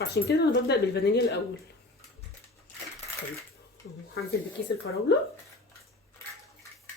عشان كده انا ببدا بالفانيليا الاول. طيب هنزل بكيس الفراوله.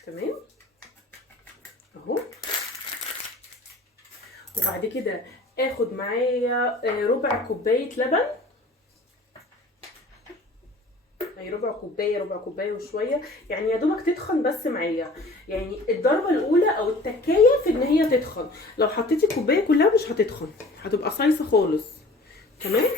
تمام اهو. وبعد كده اخد معايا ربع كوبايه لبن. يعني ربع كوبايه وشويه، يعني يا دوبك تتخن بس معايا. يعني الضربه الاولى او التكايه في ان هي تتخن. لو حطيتي الكوبايه كلها مش هتتخن، هتبقى صايصه خالص. تمام،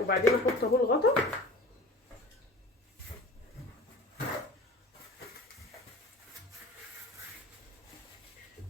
وبعدين احط اهو الغطا.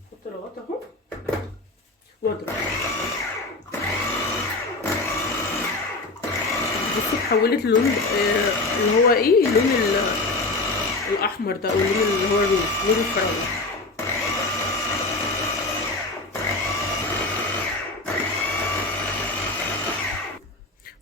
احط الغطا اهو واضرب. بصي اتحولت اللون اللي هو ايه، اللون الاحمر ده، او اللون اللي هو الروز، لون الفراوله.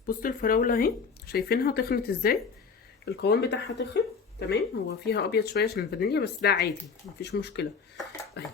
بصوا الفراوله اهي، شايفينها تخنت ازاي؟ القوام بتاعها تخن. تمام، هو فيها ابيض شويه عشان الفانيليا بس ده عادي مفيش مشكله. اهي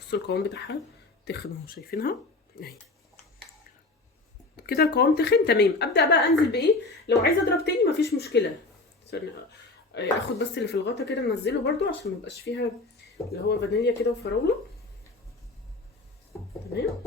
بصوا القوام بتاعها تخن اهو، شايفينها اهي كده القوام تخن. تمام، ابدا بقى انزل بايه. لو عايزه اضرب تاني مفيش مشكله. استنى اخد بس اللي في الغطا كده انزله برده عشان ميبقاش فيها اللي هو فانيليا كده وفراوله. تمام،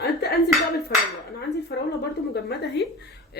ابدا انزل بقى بالفراوله. انا عندي الفراوله برده مجمده اهي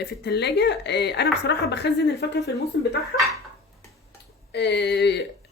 في التلاجة. انا بصراحه بخزن الفاكهه في الموسم بتاعها.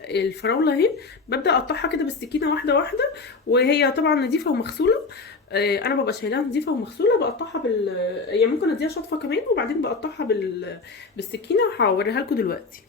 الفراوله اهي ببدا اقطعها كده بالسكينه واحده واحده، وهي طبعا نظيفه ومغسوله. انا ببقى شايلاها نظيفه ومغسوله، بقطعها يعني ممكن اديها شطفه كمان وبعدين بقطعها بالسكينه. هوريها لكم دلوقتي.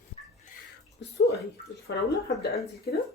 بصوا اهي الفراوله هبدا انزل كده،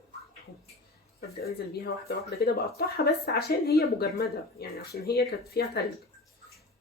ابدا انزل بيها واحده واحده كده، بقطعها بس عشان هي مجمده، يعني عشان هي كانت فيها تلج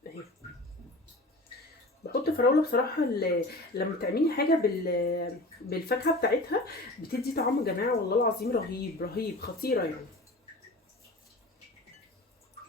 اهي. بحط فراوله بصراحه لما تعملي حاجه بالفاكهه بتاعتها بتدي طعم يا جماعه والله العظيم رهيب رهيب، خطيره يعني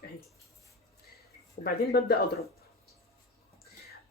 اهي. وبعدين ببدا اضرب.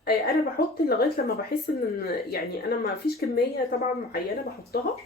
انا بحط لغايه لما بحس ان يعني انا ما فيش كميه طبعا معينه بحطها.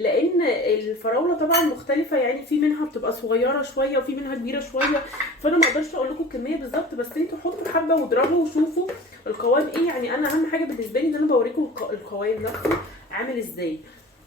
لان الفراوله طبعا مختلفه، يعني في منها بتبقى صغيره شويه وفي منها كبيره شويه، فانا ما اقدرش اقول لكم الكميه بالظبط، بس انتوا حطوا حبه واضربوا وشوفوا القوام ايه. يعني انا اهم حاجه بالنسبه لي ان انا بوريكم القوام نفسه عامل ازاي.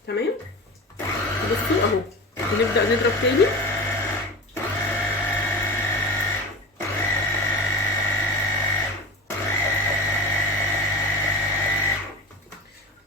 تمام، بصوا اهو نبدا نضرب تاني.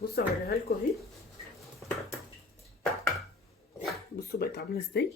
بصوا اوريها لكم اهي، بصوا بقت عامله ازاي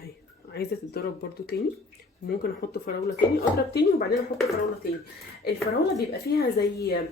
اهي. عايزه تتضرب برده تاني، ممكن احط فراوله تاني، اضرب تاني وبعدين احط فراوله تاني. الفراوله بيبقى فيها زي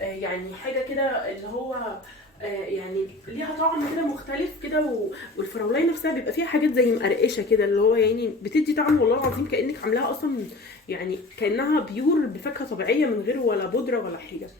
يعني حاجه كده اللي هو يعني ليها طعم كده مختلف كده، والفراولايه نفسها بيبقى فيها حاجات زي مقرقشه كده، اللي هو يعني بتدي طعم والله العظيم كانك عاملاها اصلا، يعني كانها بيور بفاكهه طبيعيه من غير ولا بودره ولا حاجه.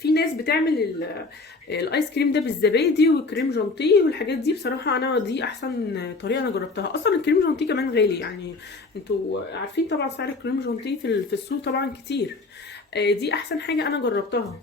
في ناس بتعمل الايس كريم ده بالزبادي وكريم جانتيه والحاجات دي، بصراحه انا دي احسن طريقه انا جربتها. اصلا الكريم جانتيه كمان غالي، يعني انتوا عارفين طبعا سعر الكريم جانتيه في السوق طبعا كتير. دي احسن حاجه انا جربتها.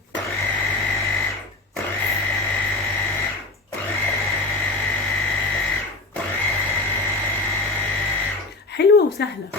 حلوه وسهله.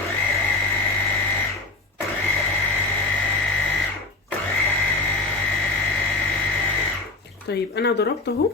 طيب انا ضربت اهو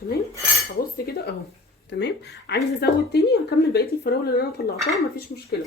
تمام، هبص كده اهو تمام. عايزه ازود تاني هكمل بقيه الفراوله اللي انا طلعتها مفيش مشكله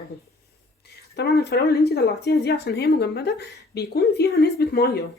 اهي. طبعا الفراوله اللي انت طلعتيها دي عشان هي مجمده بيكون فيها نسبه ميه،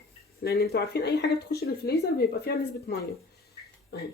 لان انتوا عارفين اي حاجه بتخش الفريزر بيبقى فيها نسبه ميه اهي.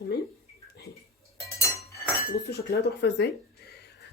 تمام اهي، بصوا شكلها تحفه ازاي.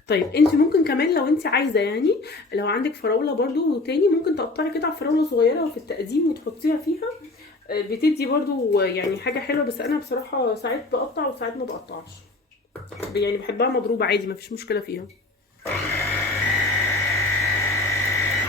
طيب انت ممكن كمان لو انت عايزه، يعني لو عندك فراوله برضو تاني ممكن تقطعي قطع فراوله صغيره في التقديم وتحطيها فيها، بتدي برضو يعني حاجه حلوه. بس انا بصراحه ساعات بقطع وساعات ما بقطعش، يعني بحبها مضروبه عادي مفيش مشكله فيها.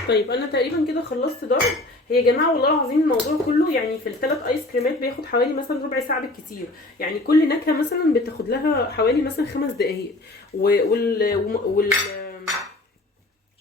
طيب انا تقريبا كده خلصت ضرب. هي يا جماعه والله العظيم الموضوع كله يعني في الثلاث ايس كريمات بياخد حوالي مثلا ربع ساعه بالكتير، يعني كل نكهه مثلا بتاخد لها حوالي مثلا 5 دقايق.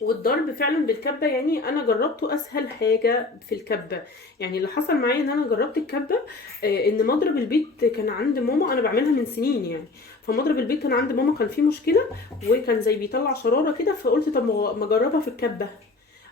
والضرب فعلا بالكبه، يعني انا جربته اسهل حاجه في الكبه. يعني اللي حصل معايا ان انا جربت الكبه ان مضرب البيت كان عند ماما، انا بعملها من سنين يعني، فمضرب البيت كان عند ماما كان فيه مشكله وكان زي بيطلع شراره كده، فقلت طب ما اجربها في الكبه.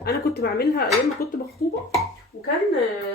انا كنت بعملها ايام ما كنت مخطوبه، وكان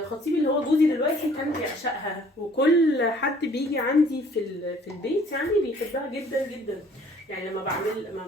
خطيبي اللي هو جوزي دلوقتي كان بيعشقها، وكل حد بيجي عندي في البيت يعني بيحبها جدا جدا. يعني لما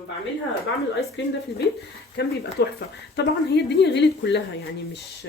بعمل الايس كريم ده في البيت كان بيبقى تحفه. طبعا هي الدنيا غلت كلها، يعني مش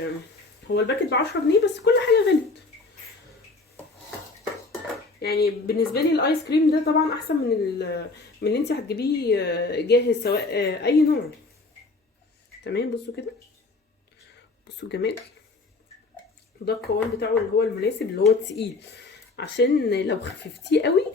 هو الباكت ب10 جنيه بس كل حاجه غلت. يعني بالنسبه لي الايس كريم ده طبعا احسن من اللي انت هتجيبيه جاهز، سواء اي نوع. تمام بصوا كده، بصوا الجمال ده، القوام بتاعه اللي هو المناسب اللي هو التقيل، عشان لو خففتيه قوي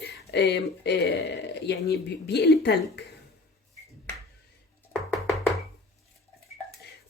يعني بيقلب تلج.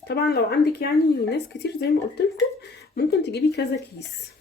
طبعا لو عندك يعني ناس كتير زي ما قلت لكم ممكن تجيبي كذا كيس.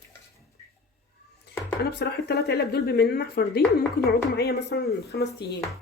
انا بصراحه ال3 علب دول بما اننا فردين ممكن يقعدوا معايا مثلا 5 ايام،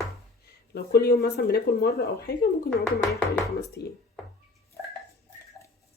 لو كل يوم مثلا بناكل مره او حاجه ممكن يقعدوا معايا حوالي 5 ايام.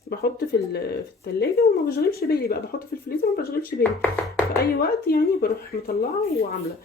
بحط في التلاجة وما بشغلش بالي بقى، بحط في الفريزر وما بشغلش بالي، في اي وقت يعني بروح مطلعه وعامله.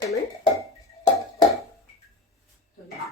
تمام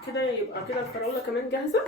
كده، يبقى كده الفراوله كمان جاهزه،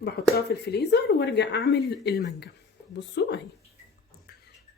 بحطها في الفريزر وارجع اعمل المانجا. بصوا اهي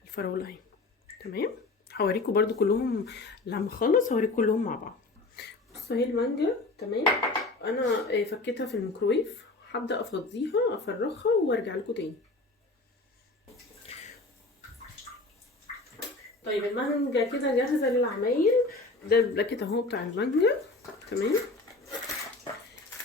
الفراوله اهي تمام. هوريكم برضو كلهم لما اخلص هوريكم كلهم مع بعض. بصوا اهي المانجا تمام، انا فكيتها في الميكرويف، هبدا افضيها افرغها وارجع لكم تاني. طيب المانجا كده جاهزه للعمايل. ده الباكيت اهو بتاع المانجا تمام،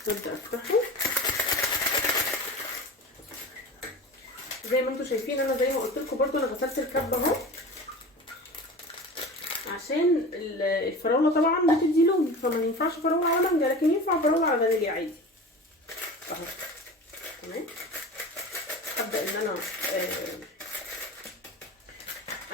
ببدا افتحه زي ما انتم شايفين. انا زي ما قلت لكم برضو انا غسلت الكبه اهو، عشان الفراوله طبعا بتدي لون، فما ينفعش فراوله على مانجا، لكن ينفع فراوله على فانيليا عادي اهو. تمام هبدا ان انا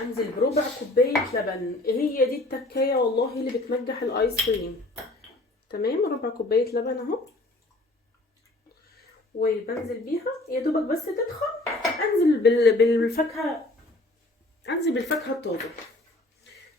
انزل بربع كوبايه لبن، هي دي التكايه والله اللي بتنجح الايس كريم. تمام ربع كوبايه لبن اهو، وبنزل بيها يا دوبك بس تدخل، انزل بالفاكهه، انزل بالفاكهه الطازه.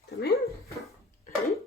تمام اهي.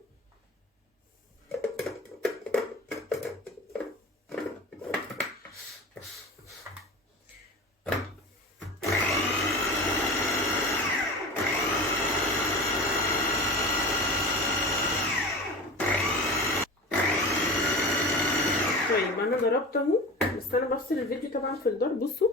طيب انا ضربت اهو، بس انا بفصل الفيديو طبعا في الضرب. بصوا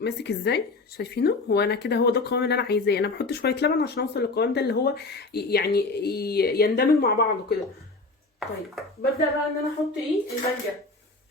ماسك ازاي، شايفينه؟ هو انا كده هو ده القوام اللي انا عايزاه. انا بحط شويه لبن عشان اوصل للقوام ده اللي هو يعني يندمج مع بعضه كده. طيب ببدا بقى ان انا احط ايه،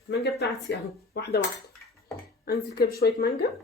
المانجا بتاعتي اهو، واحده واحده. انزل كده بشويه مانجا.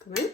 تمام،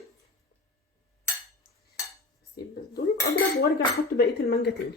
اسيب بس دول اضرب وارجع احط بقيه المانجا تاني.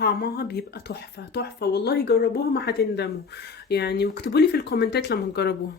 طعمها بيبقى تحفه تحفه والله، جربوها ما هتندموا يعني، واكتبوا لي في الكومنتات لما تجربوها.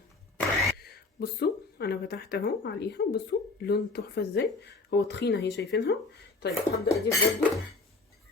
بصوا انا فتحت اهو عليها، بصوا لون تحفه ازاي، هو تخينه اهي شايفينها. طيب هبدا اضيف برده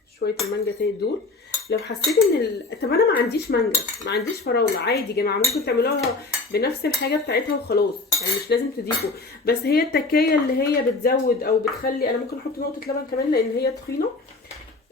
شويه المانجا تاني دول. لو حسيت ان طب انا ما عنديش مانجا، ما عنديش فراوله، عادي يا جماعه ممكن تعملوها بنفس الحاجه بتاعتها وخلاص، يعني مش لازم تضيفوا. بس هي التكايه اللي هي بتزود او بتخلي، انا ممكن احط نقطه لبن كمان لان هي تخينه.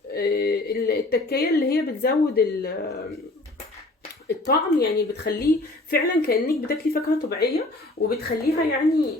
التكايه اللي هي بتزود الطعم، يعني بتخليه فعلا كانك بتاكلي فاكهه طبيعيه، وبتخليها يعني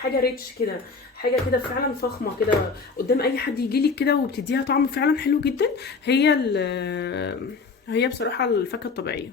حاجه ريتش كده، حاجه كده فعلا فخمه كده قدام اي حد يجيلك كده، وبتديها طعم فعلا حلو جدا. هي بصراحه الفاكهه الطبيعيه.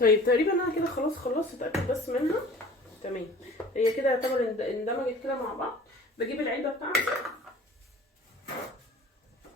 طيب تقريبا انا كده خلاص خلصت، اتاكد بس منها. تمام، هي كده يعتبر اندمجت كده مع بعض. بجيب العلبه بتاعتي.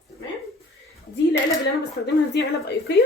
تمام، دي العلب اللي انا بستخدمها، دي علب ايقيه.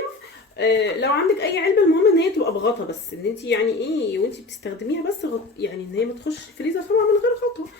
لو عندك اي علبه، المهم ان هي تبقى بغطا، بس ان انت يعني ايه وانت بتستخدميها بس يعني ان هي ما تخش الفريزر طبعا من غير غطا.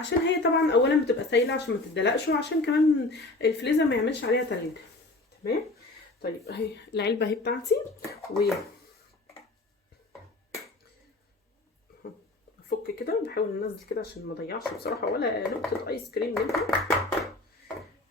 عشان هي طبعا اولا بتبقى سايله عشان ما تتدلقش، وعشان كمان الفريزر ما يعملش عليها تلج. تمام. طيب اهي العلبه اهي بتاعتي، و افك كده، بحاول انزل كده عشان ما اضيعش بصراحه ولا نقطه ايس كريم منها.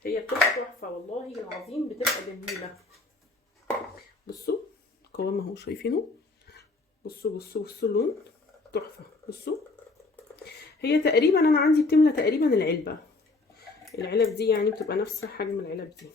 هي بتبقى تحفه والله العظيم، بتبقى جميله. بصوا قوام اهو شايفينه، بصوا اللون تحفه. بصوا هي تقريبا انا عندي بتملى تقريبا العلب دي، يعني بتبقى نفس حجم العلب دي.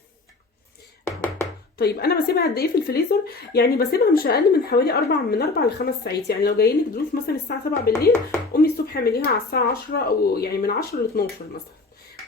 طيب انا بسيبها قد ايه في الفريزر؟ يعني بسيبها مش اقل من حوالي 4 ل 5 ساعات. يعني لو جايلك ضيوف مثلا الساعه 7 بالليل، قومي الصبح اعمليها على الساعه 10، او يعني من 10 ل 12 مثلا،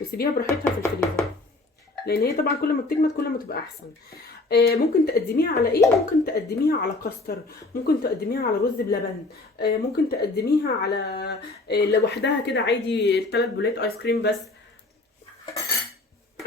وسيبيها براحتها في الفريزر، لان هي طبعا كل ما بتجمد كل ما تبقى احسن. ممكن تقدميها على ايه؟ ممكن تقدميها على كاستر، ممكن تقدميها على رز بلبن، ممكن تقدميها على لوحدها كده عادي 3 بولات ايس كريم بس.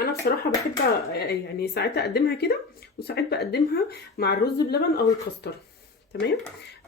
انا بصراحه بحب يعني ساعات اقدمها كده، وساعات بقدمها مع الرز بلبن او الكاستر. تمام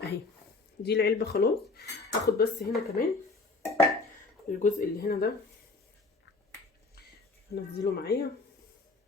اهي دي العلبه خلاص. هاخد بس هنا كمان الجزء اللي هنا ده هنزله معايا.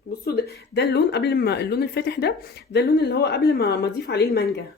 بصوا ده اللون قبل ما، اللون الفاتح ده اللون اللي هو قبل ما اضيف عليه المانجا،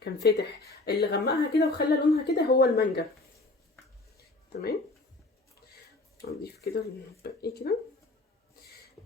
كان فاتح. اللي غمقها كده وخلى لونها كده هو المانجا. تمام، هنضيف كده الباقي كده،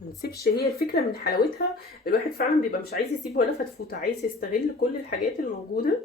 ما نسيبش. هي الفكره من حلاوتها، الواحد فعلا بيبقى مش عايز يسيب ولا فتفوته، عايز يستغل كل الحاجات الموجوده،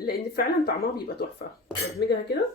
لان فعلا طعمها بيبقى تحفه. بدمجها كده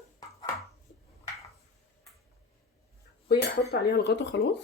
واحط عليها الغطا خلاص.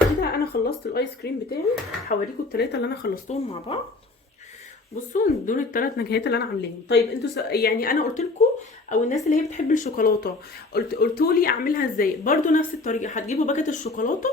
كده انا خلصت الايس كريم بتاعي. هوريكم الثلاثه اللي انا خلصتهم مع بعض. بصوا دول ال3 نكهات اللي انا عاملاهم. طيب انتوا يعني انا قلت لكم، او الناس اللي هي بتحب الشوكولاته قلتوا لي اعملها ازاي. برضو نفس الطريقه، هتجيبوا باكت الشوكولاته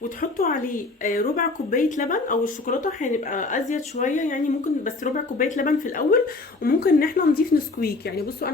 وتحطوا عليه ربع كوبايه لبن، او الشوكولاته هنبقى ازيد شويه يعني، ممكن بس ربع كوبايه لبن في الاول، وممكن ان احنا نضيف نسكويك. يعني بصوا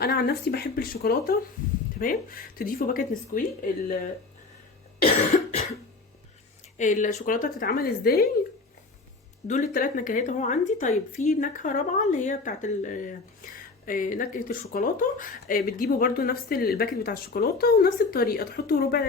انا عن نفسي بحب الشوكولاته. تمام، تضيفوا باكت نسكويك. الشوكولاته بتتعمل ازاي؟ دول ال3 نكهات اهو عندي. طيب في نكهه رابعه اللي هي بتاعت نكهه الشوكولاته. بتجيبوا برده نفس الباكت بتاع الشوكولاته ونفس الطريقه، تحطوا ربع،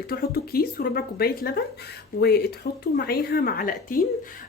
تحطوا كيس وربع كوبايه لبن، وتحطوا معاها معلقتين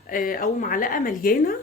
او معلقه مليانه،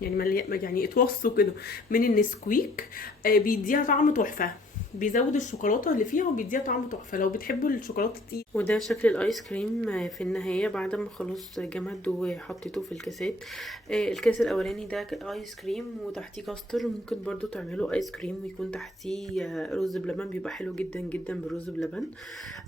يعني اتوصوا كده من النسكويك. بيديها طعم تحفه، بيزود الشوكولاته اللي فيها وبيديها طعم تحفه لو بتحبوا الشوكولاته التقيله. وده شكل الايس كريم في النهايه بعد ما خلاص جمد وحطيته في الكاسات. الكاس الاولاني ده ايس كريم وتحتيه كاستر، ممكن برضو تعملوا ايس كريم ويكون تحتيه رز بلبن، بيبقى حلو جدا جدا بالرز بلبن.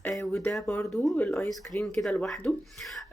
وده برضو الايس كريم كده لوحده.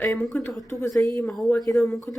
ممكن تحطوه زي ما هو كده، وممكن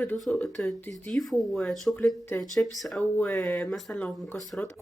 تضيفوا شوكليت شيبس او مثلا لو مكسرات،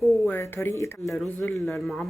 طريقه الرز المعمر.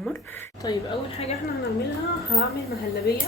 طيب اول حاجه احنا هنعملها، هعمل مهلبيه.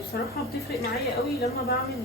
بصراحه بتفرق معايا قوي لما بعمل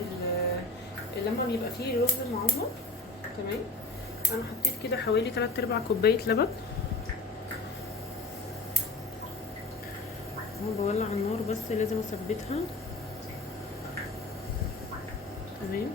لما بيبقى فيه الرز المعمر. تمام، انا حطيت كده حوالي 3/4 كوبايه لبن. اهو بولع النار بس لازم اثبتها. تمام،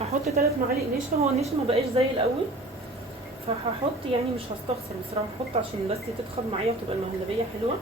هحط 3 معالق نشا. هو النشا ما بقاش زي الاول، فهحط يعني مش هستخسر بصراحه، هحط عشان بس تدخل معايا وتبقى المهلبيه حلوه.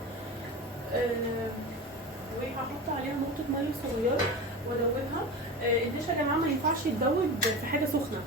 وهحط عليها نقطه ميه صغيره وادوبها. النشا يا جماعه ما ينفعش يتدوب في حاجه سخنه.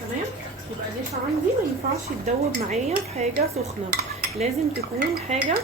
تمام، يبقى النشا عندي ما ينفعش يتدوب معايا في حاجه سخنه، لازم تكون حاجه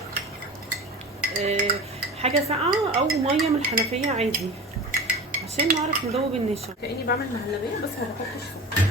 حاجه ساقعه او ميه من الحنفيه عادي عشان نعرف ندوب النشا. كاني بعمل مهلبيه بس ما بحطش سكر،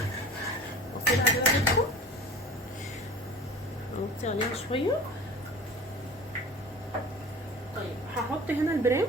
واسيبها كده تدخل، اوطي عليها شويه. طيب هحط هنا البرام.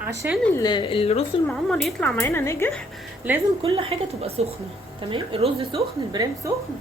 عشان الرز المعمر يطلع معانا ناجح لازم كل حاجه تبقى سخنه. تمام، الرز سخن، البرام سخن،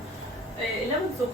اللبن سخن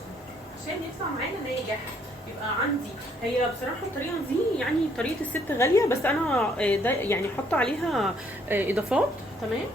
عشان يطلع معانا ناجح. يبقى عندي هي بصراحه الطريقه دي يعني طريقه الست غاليه، بس انا ده يعني حاطه عليها اضافات. تمام،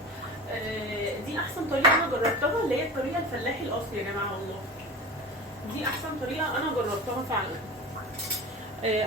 دي احسن طريقه انا جربتها، اللي هي الطريقه الفلاحي الاصلي يا جماعه، والله دي احسن طريقه انا جربتها فعلا.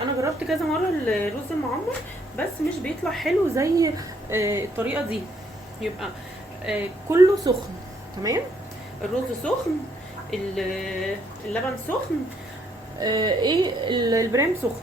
انا جربت كذا مره الرز المعمر بس مش بيطلع حلو زي الطريقه دي. يبقى كله سخن. تمام، الرز سخن، اللبن سخن، البرام سخن.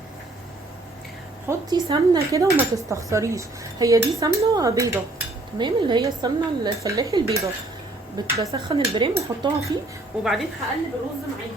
حطي سمنه كده وما تستخسريش، هي دي سمنه بيضه. تمام، اللي هي السمنه الفلاحي البيضه. بسخن البرام واحطها فيه، وبعدين هقلب الرز معاها،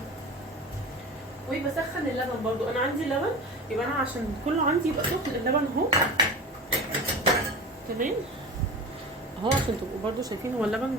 وبسخن اللبن برضو. انا عندي لبن، يبقى انا عشان كله عندي يبقى سخن اللبن اهو. تمام اهو، عشان تبقوا برضو شايفين هو اللبن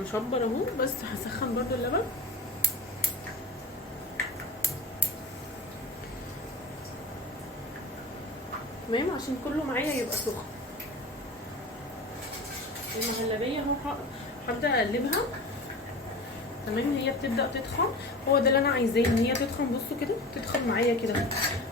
مشبر اهو، بس هسخن برضو اللبن. تمام، عشان كله معايا يبقى سخن. المهلبيه اهو هبدا اقلبها. تمام، هي بتبدا تتخن، هو ده اللي انا عايزاه، ان هي تتخن. بصوا كده تتخن معايا كده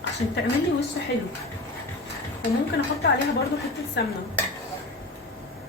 عشان تعمل لي وش حلو. وممكن احط عليها برضو حته سمنه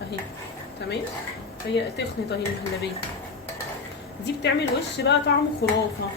اهي. تمام، هي تخنت اهي المهلبيه دي، بتعمل وش بقى طعمه خرافه.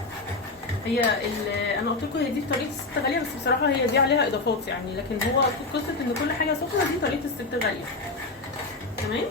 هي انا قلت لكم هي دي طريقه الست غاليه، بس بصراحه هي دي عليها اضافات يعني، لكن هو قصه ان كل حاجه سخنه دي طريقه الست غاليه. تمام،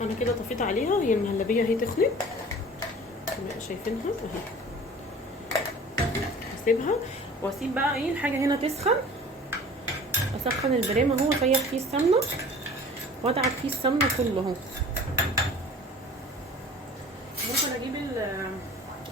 انا كده طفيت عليها، هي المهلبيه اهي تخنت، شايفينها اهي. هسيبها واسيب بقى ايه الحاجه هنا تسخن. اسخن البرام اهو، اسيح فيه السمنه وادعك فيه السمنه كله اهو. ممكن اجيب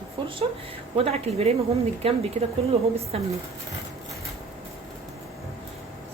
الفرشه وادعك البرام اهو من الجنب كده كله اهو بالسمنه.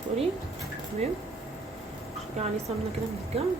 سوري. تمام، شويه عليه سمنه كده من الجنب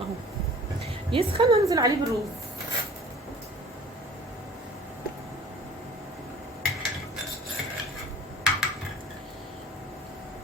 اهو. يسخن انزل عليه بالرز.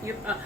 يبقى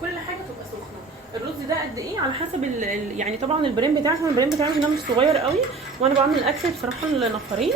كل حاجه تبقى سخنه. الرز ده قد ايه على حسب يعني طبعا البرام بتاعي، البرام بتاعي هنا مش صغير قوي، وانا بعمل الاكل بصراحه لنفرين،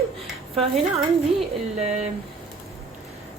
فهنا عندي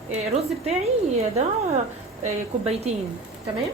الرز بتاعي ده كوبايتين. تمام،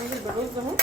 انزل بالرز اهو.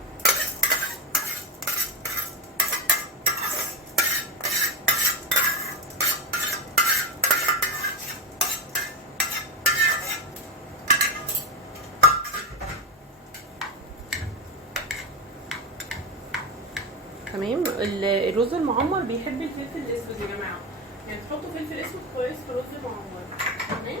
الرز المعمر بيحب الفلفل الاسود يا جماعه، يعني تحطوا فلفل اسود كويس في الرز المعمر. تمام.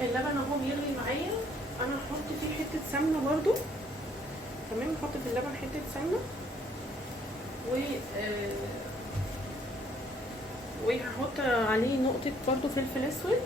اللبن اهو بيغلي معايا، انا هحط فيه حته سمنه برضو. تمام، هحط في اللبن حته سمنه و وهحط عليه نقطه برضو فلفل اسود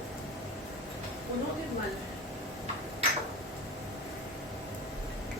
ونقطه ملح.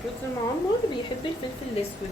الرز المعمر بيحب الفلفل الاسود،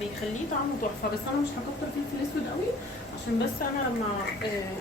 بيخليه طعمه تحفه، بس انا مش هكتر فلفل اسود قوي عشان بس انا لما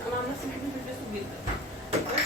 انا عن نفسي بحب الفلفل الاسود جدا، بس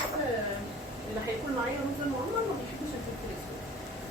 اللي هياكل معايا رز المعمر ما بيحبش الفلفل الاسود.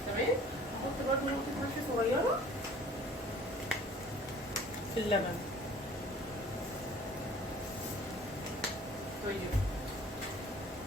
تمام. هحط برضو نقطه ملح صغيره في اللبن. طيب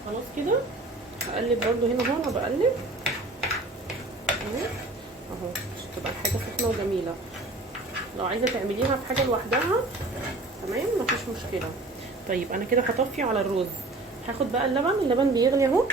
خلاص كده هقلب برضو هنا اهو، انا بقلب اهو عشان تبقى الحاجه سخنه وجميله. لو عايزه تعمليها في حاجه لوحدها تمام مفيش مشكله. طيب انا كده هطفي على الرز، هاخد بقى اللبن بيغلي اهو.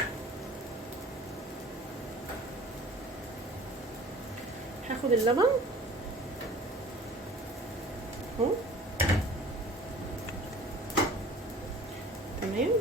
هاخد اللبن اهو. تمام،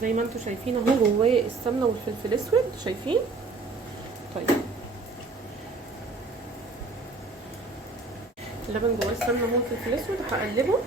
زي ما انتم شايفين اهو جواه السمنه والفلفل الاسود، شايفين؟ طيب اللبن جواه السمنه اهو والفلفل الاسود، هقلبه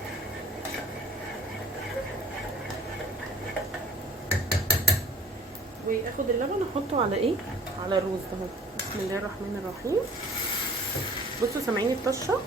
واخد اللبن احطه على ايه، على الرز اهو. بسم الله الرحمن الرحيم. بصوا سامعين الطشه؟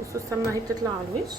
بصوا السمنه اهي بتطلع على الوش.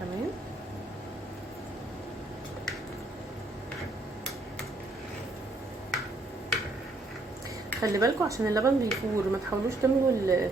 تمام. خلي بالكم عشان اللبن بيفور، ما تحاولوش تملوا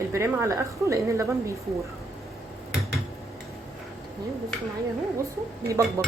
البرام على اخره لان اللبن بيفور. تمام. بصوا معايا اهو، بصوا بيبقبق.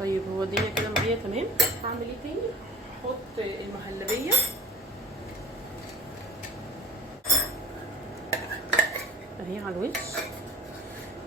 طيب هو الدنيا كده معايا تمام. هعمل ايه تاني؟ هحط المهلبيه اهي على الوش.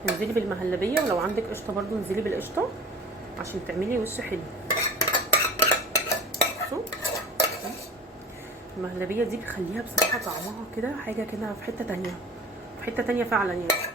انزلي بالمهلبيه، ولو عندك قشطه برضو انزلي بالقشطه عشان تعملي وش حلو. بصوا المهلبيه دي بتخليها بصراحه طعمها كده حاجه كده في حته تانية، في حته تانية فعلا يعني.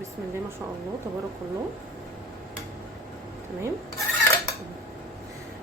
بسم الله ما شاء الله تبارك الله. تمام.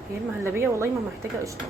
هي المهلبيه والله ما محتاجه قشطه.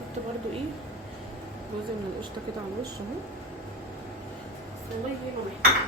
هحط برضو ايه جزء من القشطه كده على الوش اهو، بس والله هي ما محتاجه.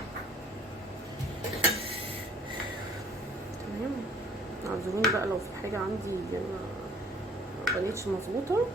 تمام. اعذروني بقى لو في حاجه عندي ما بقتش مظبوطه.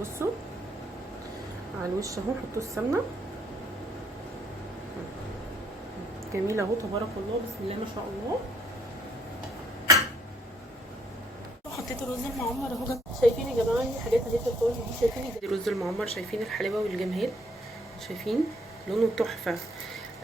بصوا على الوش اهو حطوا السمنه جميله اهو تبارك الله، بسم الله ما شاء الله. حطيت الرز المعمر اهو. شايفين يا جماعه الحاجات اللي في الفرن دي؟ شايفين الرز المعمر؟ شايفين الحلاوه والجمال؟ شايفين لونه تحفه.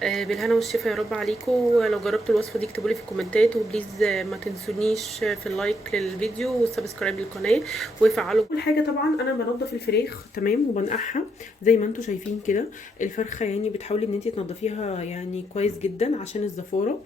بالهنا والشفا يا رب عليكم. لو جربتوا الوصفه دي اكتبوا لي في الكومنتات، وبليز ما تنسونيش في اللايك للفيديو والسبسكرايب للقناه وفعلوا كل حاجه. طبعا انا بنضف الفراخ تمام وبنقعها زي ما انتم شايفين كده. الفرخه يعني بتحاولي ان انت تنضفيها يعني كويس جدا عشان الزفاره.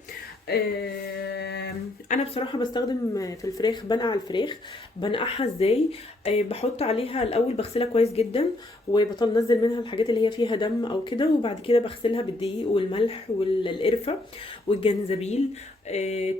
انا بصراحه بستخدم في الفراخ بنقع الفراخ. بنقعها ازاي؟ بحط عليها الاول بغسلها كويس جدا وبنزل منها الحاجات اللي هي فيها دم او كده، وبعد كده بغسلها بالدقيق والملح والقرفه والجنزبيل.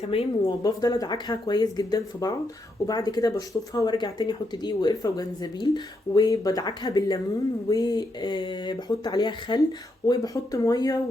تمام. وبفضل ادعكها كويس جدا في بعض، وبعد كده بشطفها وارجع تاني احط دقيق وقرفه وجنزبيل، وبدعكها بالليمون وبحط عليها خل وبحط ميه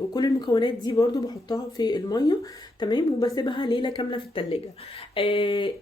وكل المكونات دي برضو بحطها في الميه. تمام. وبسيبها ليله كامله في التلاجة.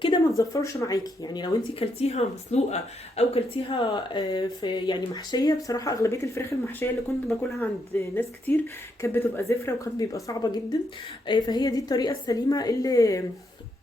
كده ما تزفرش معاكي. يعني لو انت كلتيها مسلوقه او كلتيها في يعني محشيه، بصراحه اغلبيه الفراخ المحشيه اللي كنت باكلها عند ناس كتير كانت بتبقى زفره وكانت بيبقى صعبه جدا. فهي دي الطريقه السليمه اللي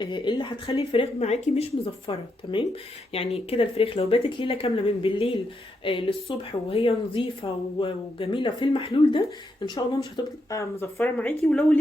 اللي هتخلي الفراخ معاكي مش مزفره. تمام، يعني كده الفراخ لو باتت ليله كامله من بالليل للصبح وهي نظيفه وجميله في المحلول ده، ان شاء الله مش هتبقى مزفره معاكي. ولو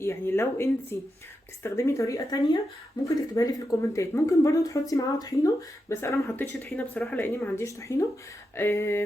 يعني لو انتي تستخدمي طريقه تانية ممكن تكتبها لي في الكومنتات. ممكن برضو تحطي معاها طحينه، بس انا ما حطيتش طحينه بصراحه لاني ما عنديش طحينه.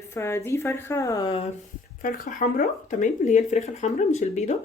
فدي فرخه حمراء، تمام، اللي هي الفراخ الحمراء مش البيضه.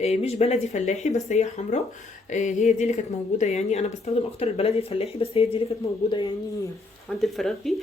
مش بلدي فلاحي، بس هي حمراء. هي دي اللي كانت موجوده، يعني انا بستخدم اكتر البلدي الفلاحي، بس هي دي اللي كانت موجوده يعني عند الفراخ دي.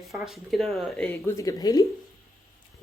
فعشان كده جوزي جابها لي.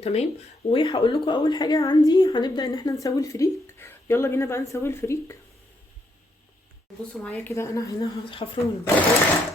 تمام، وهقول لكم اول حاجه عندي هنبدا ان احنا نسوي الفريك. يلا بينا بقى نسوي الفريك. بصوا معايا كده، انا هنا هفرم البصل،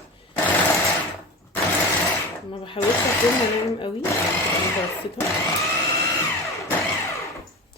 ما بحاولش افرمها ناعم قوي، متوسطه.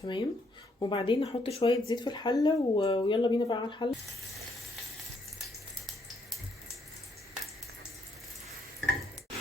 تمام، وبعدين احط شويه زيت في الحله ويلا بينا بقى على الحله.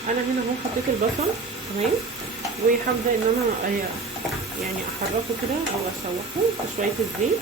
انا هنا اهو حطيت البصل، تمام، وهبدا ان انا يعني احركه كده او اشوحه في شويه الزيت.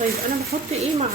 طيب انا بحط ايه مع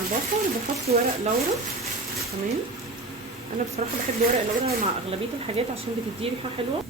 البصل؟ بحط ورق لورا. تمام، انا بصراحه بحب ورق لورا مع اغلبيه الحاجات عشان بتدي ريحه حلوه.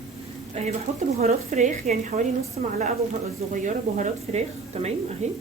بحط بهارات فراخ، يعني حوالي نص معلقه صغيره بهارات فراخ. تمام اهي،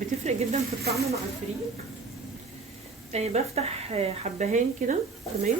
بتفرق جدا في الطعم مع الفريك. بفتح حبهان كده. تمام،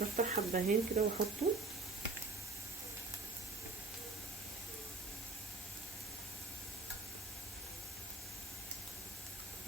بفتح حبهان كده واحطه.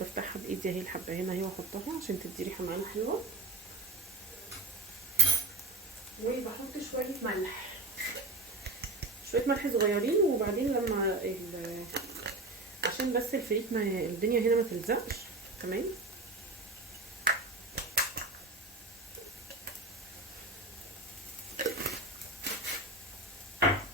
بفتحها بايدي اهي الحبهان اهي واحطها عشان تدي ريحه معانا حلوه. وبحط شويه ملح، شويه ملح صغيرين. وبعدين لما عشان بس الفريك ما الدنيا هنا ما تلزقش. تمام،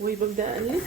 وببدا اقلب.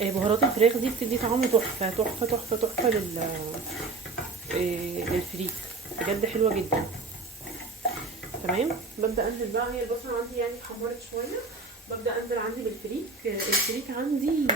بهارات الفراخ دي بتدي طعم تحفه تحفه تحفه تحفه للفريك، بجد حلوه جدا. تمام، ببدا انزل بقى، هي البصله عندي يعني اتحمرت شويه، ببدا انزل عندي بالفريك. الفريك عندي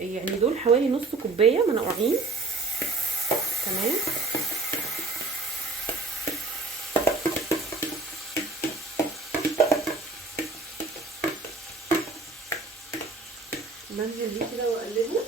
يعني دول حوالي نص كوبايه منقوعين. تمام، بنزل بيه كده واقلبه.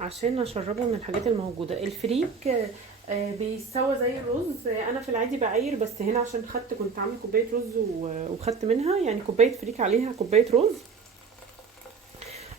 عشان اشربه من الحاجات الموجوده. الفريك بيستوى زي الرز. انا في العادي بعاير، بس هنا عشان كنت عامله كوبايه رز وخدت منها يعني كوبايه فريك عليها كوبايه رز.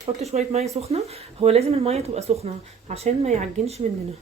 حط شويه ميه سخنه، هو لازم الميه تبقى سخنه عشان ما يعجنش مننا.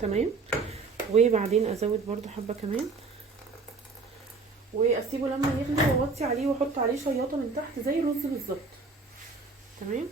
تمام، وبعدين ازود برضو حبه كمان واسيبه لما يغلي واغطي عليه واحط عليه شياطه من تحت زي الرز بالظبط. تمام،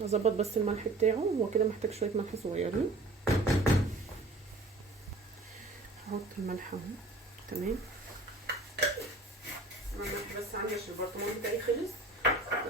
اظبط بس الملح بتاعه، هو كده محتاج شويه ملح صغيرين. احط الملح اهو. تمام، الملح بس عندي عشان البرطمان بتاعي خلص.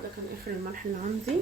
ده كان اخر الملح اللي عندي.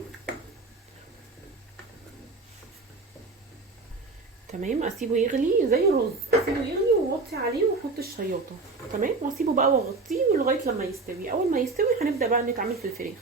تمام، اسيبه يغلي زي الرز، اسيبه يغلي واوطي عليه واحط الشياطه. تمام، واسيبه بقى واغطيه لغايه لما يستوي. اول ما يستوي هنبدا بقى نتعامل في الفراخ.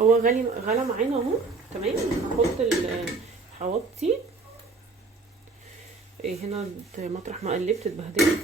هو غلى معانا اهو. تمام، هوطي هنا مطرح ما قلبت اتبهدلت،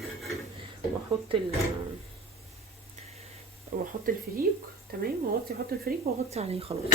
واحط الفريك. تمام، واغطي احط الفريك واغطي عليه خلاص.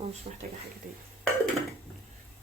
هو مش محتاجه حاجه تاني.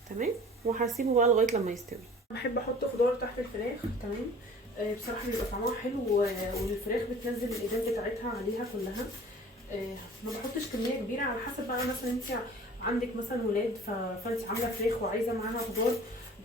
تمام، وهسيبه بقى لغايه لما يستوي. بحب احط خضار تحت الفراخ. تمام، بصراحه بيبقى طعمها حلو والفراخ بتنزل الايدام بتاعتها عليها كلها. ما بحطش كميه كبيره، على حسب بقى مثلا انت عندك مثلا ولاد فانت عامله فراخ وعايزه معاها خضار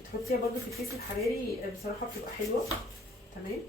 بتحطيها برده في الكيس الحراري. بصراحه بتبقى حلوه. تمام،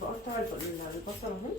بقطع البصل اهو.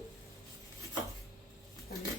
تمام،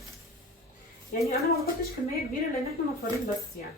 يعني انا ما بحطش كميه كبيره لان احنا نفرين بس. يعني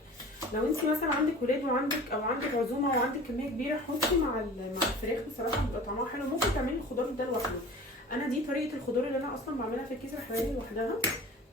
لو انت مثلا عندك ولاد وعندك عزومه وعندك كميه كبيره حطي مع الفراخ، بصراحه بيبقى طعمها حلو. ممكن تعملي الخضار ده لوحده. انا دي طريقه الخضار اللي انا اصلا بعملها في الكيس الحراري لوحدها.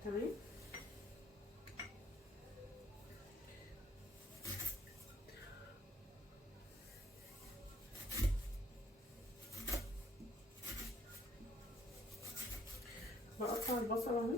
تمام، هقطع البصل اهو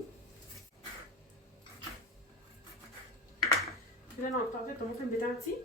كده. انا قطعت الطماطم بتاعتي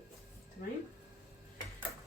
تمام.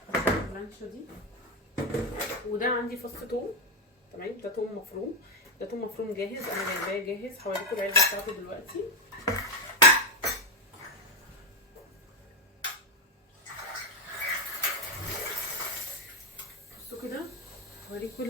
هحط اللانشة دي، وده عندي فص توم تمام. ده توم مفروم، ده توم مفروم جاهز، انا جايباه جاهز. هوريكم العلبه بتاعته دلوقتي. بصوا كده، هوريكم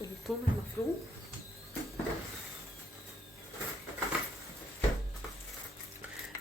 التوم المفروم.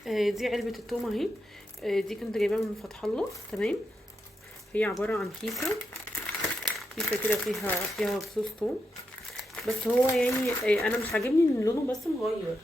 دي علبه التوم اهي. دي كنت جايباها من فتح الله تمام. هي عباره عن كيسه كده فيها فصوص توم. بس هو يعني انا مش عاجبني ان لونه بس مغير،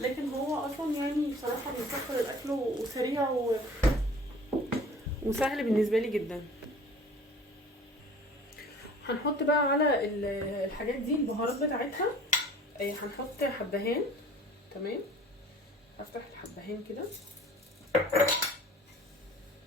لكن هو اصلا يعني بصراحه بيسخن الاكل وسريع وسهل بالنسبه لي جدا. هنحط بقى على الحاجات دي البهارات بتاعتها. هنحط حبهان تمام. هفتح الحبهان كده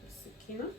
بالسكينه.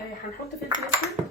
هنحط فلفل اسود،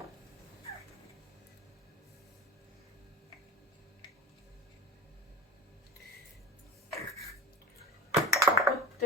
هحط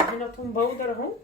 هنا توم باودر اهو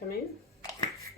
تمام.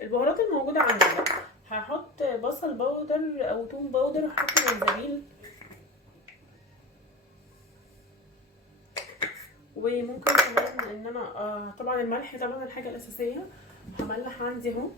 البهارات الموجوده عندي بقى هحط بصل باودر او توم باودر، هحط جنزبيل، وممكن كمان ان انا طبعا الملح طبعا الحاجه الاساسيه. هملح عندي اهو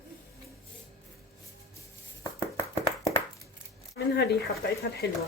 منها الريحه بتاعتها الحلوه.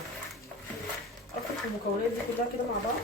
اخلط المكونات دي كلها كده مع بعض،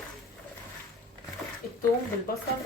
الثوم بالبصل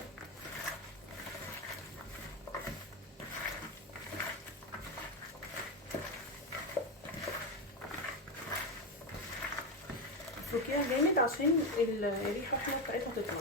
افركيها جامد عشان الريحه الحلوه بتاعتها تطلع.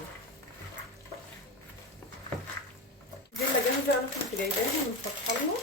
بزله جاهزه انا كنت جايباها من فتح الله،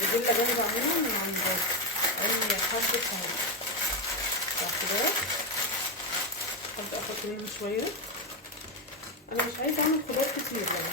بزله جاهزه عموما من عند اي حد بتاع خضار. هبدا احط منه شويه، انا مش عايزه اعمل خضار كتير يعني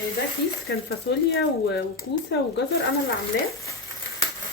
في ده كيس كان فاصوليا وكوسه وجزر انا اللي عاملاه.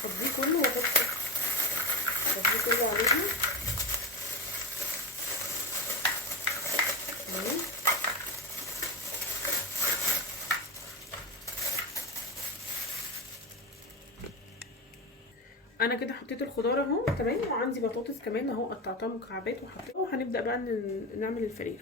هفضيه كله هفضيه كله عليهم تمام. انا كده حطيت الخضار اهو تمام، وعندي بطاطس كمان اهو قطعتها مكعبات وحطيتها. وهنبدا بقى نعمل الفراخ.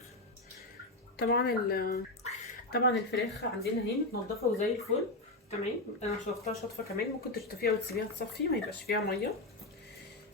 طبعا الفراخ عندنا اهي متنضفه وزي الفل تمام. انا شطفتها شطفه كمان، ممكن تشطفيها وتسيبيها تصفي ما يبقاش فيها ميه.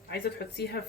عايزه تحطيها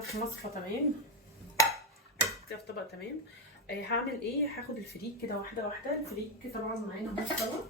في مصفى تمام، تحطيها في طبق تمام. هعمل ايه؟ هاخد الفريك كده واحده واحده. الفريك طبعا معانا اهو طبعا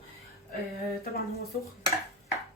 طبعا هو سخن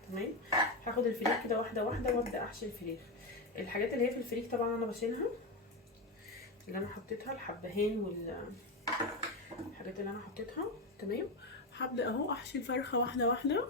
تمام. هاخد الفريك كده واحده واحده وابدا احشي الفريك. الحاجات اللي هي في الفريك طبعا انا بشيلها، اللي انا حطيتها الحبهان والحاجات اللي انا حطيتها تمام. هبدا اهو احشي الفرخه واحده واحده.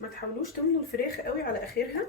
ما تحاولوش تملوا الفراخ قوي على اخرها،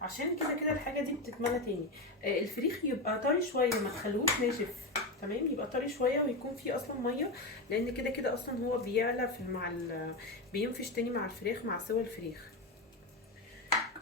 عشان كده الحاجه دي بتتملى تاني. الفريخ يبقى طري شويه، ما تخلوش ناشف تمام. يبقى طري شويه ويكون فيه اصلا ميه، لان كده اصلا هو بيعلى بينفش تاني مع الفراخ مع سوى الفريخ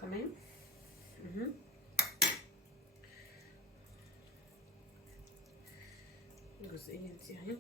تمام. الجزئيه دي اهي.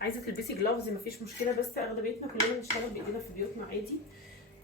عايزه تلبسي جلافز مفيش مشكله، بس اغلبيتنا كلنا بنشتغل بايدينا في بيوتنا عادي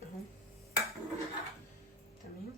اهو تمام.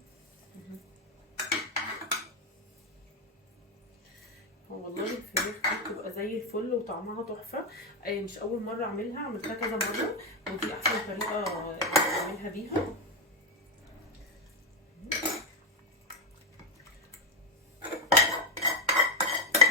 هو والله الفراخ دي بتبقى زي الفل وطعمها تحفه. مش اول مره اعملها، عملتها كذا مره ودي احسن طريقه اعملها بيها.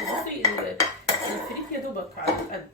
بصي الفريك يا دوبك على القد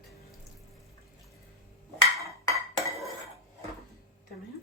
تمام.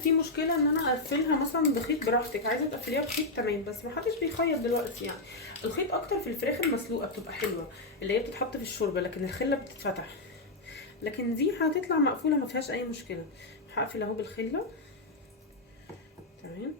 في مشكله ان انا اقفلها مثلا بخيط، براحتك عايزه تقفليها بخيط تمام، بس محدش بيخيط دلوقتي يعني. الخيط اكتر في الفراخ المسلوقه بتبقى حلوه، اللي هي بتتحط في الشوربه، لكن الخله بتتفتح. لكن دي هتطلع مقفوله ما فيهاش اي مشكله. هقفل اهو بالخله تمام.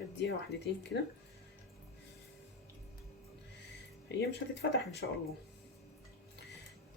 اديها واحدتين كده، هي مش هتتفتح ان شاء الله.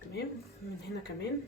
تمام. من هنا كمان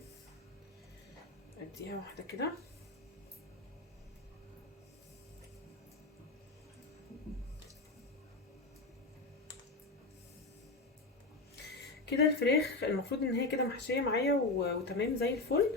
اديها واحده كده. كده الفراخ المفروض ان هي كده محشيه معايا وتمام زي الفل.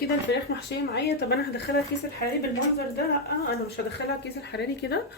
كده الفراخ محشيه معايا. طب انا هدخلها الكيس الحراري بالمنظر ده؟ لا، انا مش هدخلها الكيس الحراري كده.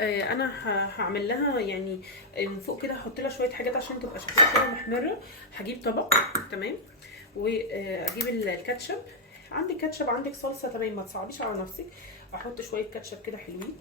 انا هعمل لها يعني من فوق كده، هحط لها شويه حاجات عشان تبقى شكلها كده محمره. هجيب طبق تمام، واجيب الكاتشب. عندك كاتشب، عندك صلصه، تمام، ما تصعبيش على نفسك. احط شويه كاتشب كده حلوين.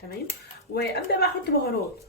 تمام. وابدا بقى احط بهارات.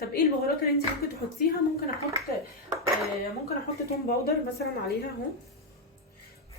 طب ايه البهارات اللي انت ممكن تحطيها؟ ممكن احط توم باودر مثلا عليها اهو.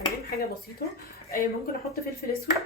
تمام، حاجه بسيطه. ممكن احط فلفل اسود.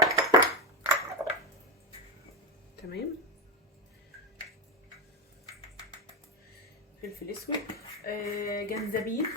تمام، فلفل اسود. جنزبيل.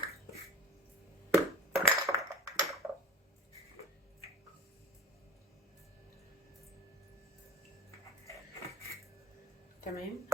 تمام.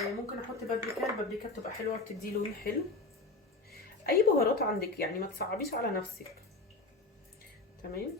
ممكن احط بابريكا. البابريكا بتبقى حلوه، بتدي لون حلو. اي بهارات عندك يعني، ما تصعبيش على نفسك. تمام.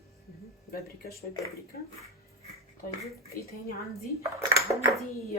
بابريكا، شويه بابريكا. طيب ايه تاني عندي؟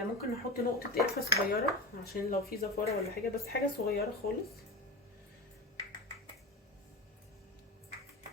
ممكن نحط نقطه قرفه صغيره عشان لو في زفاره ولا حاجه، بس حاجه صغيره خالص.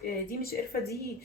دي مش قرفه، دي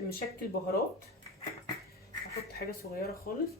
مشكل بهارات. هحط حاجه صغيره خالص.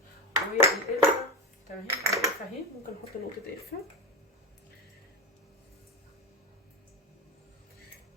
والقرفه تمام، القرفه اهي، ممكن احط نقطه قرفه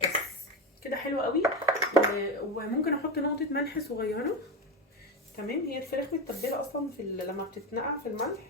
بس كده، حلو قوي. وممكن احط نقطه ملح صغيره. تمام. هي الفراخ متبله اصلا لما بتتنقع في الملح.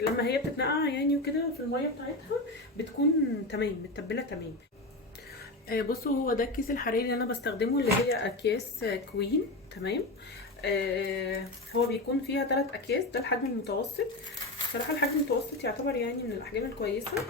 لما هي بتتنقع يعني وكده في الميه بتاعتها بتكون تمام، متبله تمام. بصوا، هو ده الكيس الحراري اللي انا بستخدمه، اللي هي اكياس كوين. تمام. هو بيكون فيها 3 اكياس، ده الحجم المتوسط. بصراحه الحجم المتوسط يعتبر يعني من الاحجام الكويسه.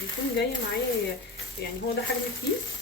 بيكون جاي معايا يعني، هو ده حجم الكيس.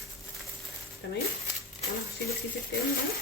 تمام. وانا هشيل الكيس التاني ده.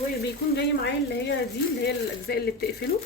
هو بيكون جاي معايا اللي هي الاجزاء اللي بتقفله.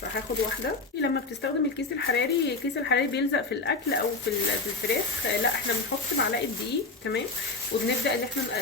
فهاخد واحده. لما بتستخدم الكيس الحراري بيلزق في الاكل او في الفراخ. لا، احنا بنحط معلقه دقيق. تمام. وبنبدا ان احنا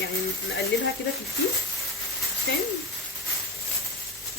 يعني نقلبها كده في الكيس عشان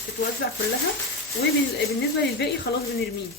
تتوزع كلها. وبالنسبه للباقي خلاص بنرميه.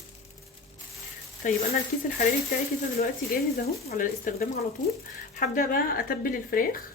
طيب انا الكيس الحراري بتاعي كده دلوقتي جاهز اهو على الاستخدام على طول. هبدا بقى اتبل الفراخ،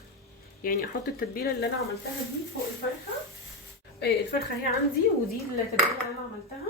يعني احط التتبيله اللي انا عملتها دي فوق الفرخه. الفرخه هي عندي، ودي التتبيله اللي انا عملتها.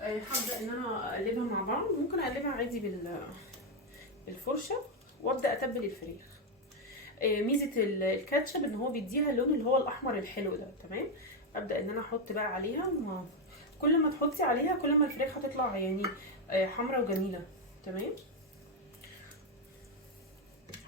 هبدا ان انا اقلبها مع بعض. ممكن اقلبها عادي بالفرشه وابدا اتبل الفراخ. ميزه الكاتشب ان هو بيديها اللون اللي هو الاحمر الحلو ده. تمام. ابدا ان انا احط بقى عليها. كل ما تحطي عليها كل ما الفراخ هتطلع يعني حمرا وجميله. تمام.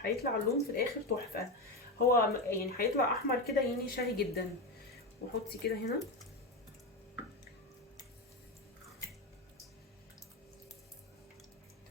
هيطلع اللون في الاخر تحفه. هو يعني هيطلع احمر كده يعني شهي جدا. وحطي كده هنا.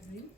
تمام.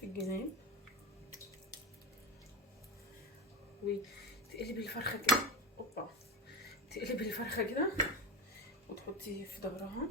في الجناب. وتقلبي الفرخه كده. اوبا. تقلبي الفرخه كده وتحطي في ظهرها.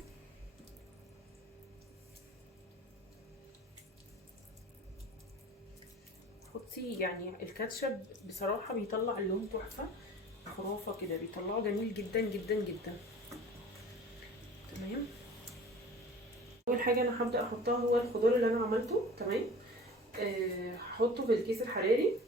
حطي يعني الكاتشب بصراحه بيطلع اللون تحفه، خرافه كده، بيطلعه جميل جدا جدا جدا. تمام. اول حاجه انا هبدا احطها هو الخضار اللي انا عملته. تمام. هحطه في الكيس الحراري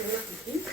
هنا في الكيس.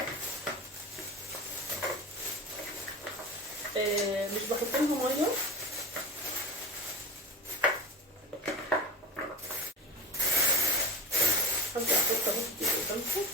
مش بحط لها ميه. هبدا احط اهو في الكيس قدامكم.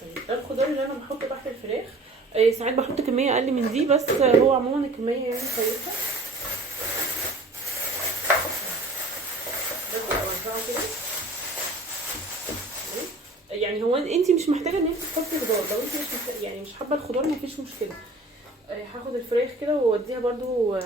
طيب ده الخضار اللي انا بحطه تحت الفراخ. ساعات بحط كميه اقل من دي، بس هو عموما الكميه يعني كويسه. بس اوزعه كده. يعني هو انت مش محتاجه ان انت تحطي خضار، لو انت مش محتاجة يعني مش حابه الخضار مفيش مشكله. هاخد الفراخ كده واوديها برضو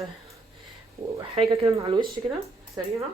حاجه كده من على الوش كده سريعه.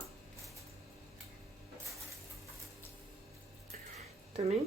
تمام،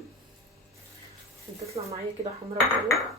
عشان تطلع معايا كده حمرا حلوه.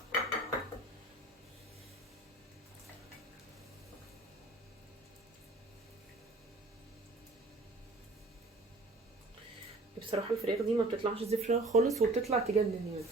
بصراحه الفراخ دي ما بتطلعش زفره خالص وبتطلع تجنن يعني.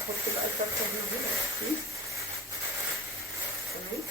احط بقى الفرخه دي هنا. تمام،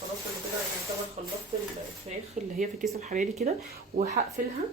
خلاص انا كده يعتبر خلصت الفراخ اللي هي في الكيس الحراري كده، وهقفلها.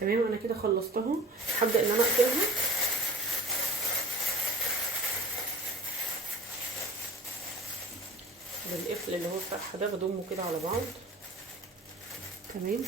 تمام، انا كده خلصتها. هبدا ان انا اقفلها. بالقفل اللي هو بتاعها ده بضمه كده على بعض. تمام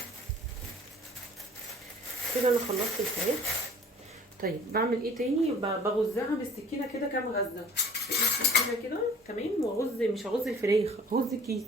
كده انا خلصت الفراخ. طيب بعمل ايه تاني؟ بغزها بالسكينه كده كام غزه بالسكينه كده. تمام، واغز، مش هغز الفراخ، اغز الكيس.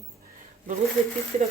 بغز الكيس كده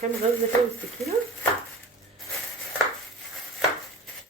كام غزه كده بالسكينه.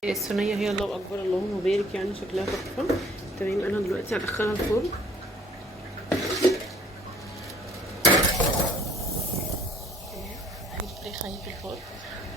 الصينيه هي الله اكبر اللهم بارك، يعني شكلها تحفه. تمام، انا دلوقتي هدخلها الفرن. الفراخ اهي في الفرن،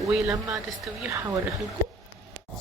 ولما تستوي هوريها لكم.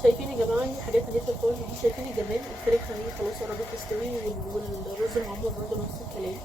شايفين يا جماعه الحاجات اللي في الفرن دي؟ شايفين الجمال؟ الفراخ اهي خلاص قربت تستوي، والرز المعمر برضه نفس الكلام.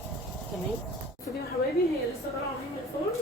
تمام، بصوا كده يا حبايبي، هي لسه طالعه اهي من الفرن،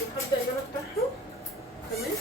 وهبدا ان انا افتحها. تمام،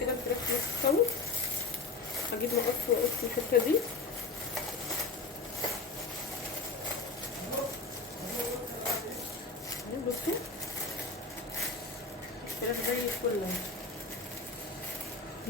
كده الفراخ خلاص استوت. هجيب مقص واقص الحته دي. بصوا الفراخ زي الفل،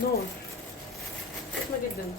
نار سخنه جدا.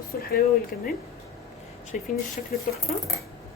بصوا الحلاوه والجمال، شايفين الشكل التحفه.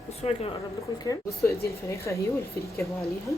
بصوا انا هقرب لكم كام. بصوا ادي الفراخ اهي والفريك اهو عليها.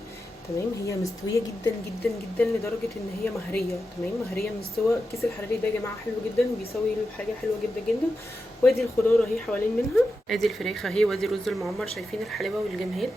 تمام، هي مستويه جدا جدا جدا لدرجه ان هي مهريه. تمام، مهريه من السوا. الكيس الحراري ده يا جماعه حلو جدا وبيسوي الحاجه حلوه جدا جدا. وادي الخضار اهي حوالين منها. ادي الفراخ اهي، وادي الرز المعمر. شايفين الحلاوه والجمال؟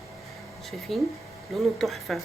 شايفين لونه تحفه.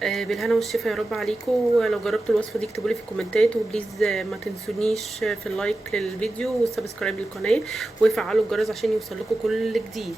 بالهنا والشفا يا رب عليكم. لو جربتوا الوصفه دي اكتبوا لي في الكومنتات، وبليز ما تنسونيش في اللايك للفيديو والسبسكرايب للقناه، وفعلوا الجرس عشان يوصل لكم كل جديد.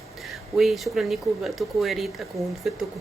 وشكرا لكم ووقتكم، ويا ريت اكون فدتكم.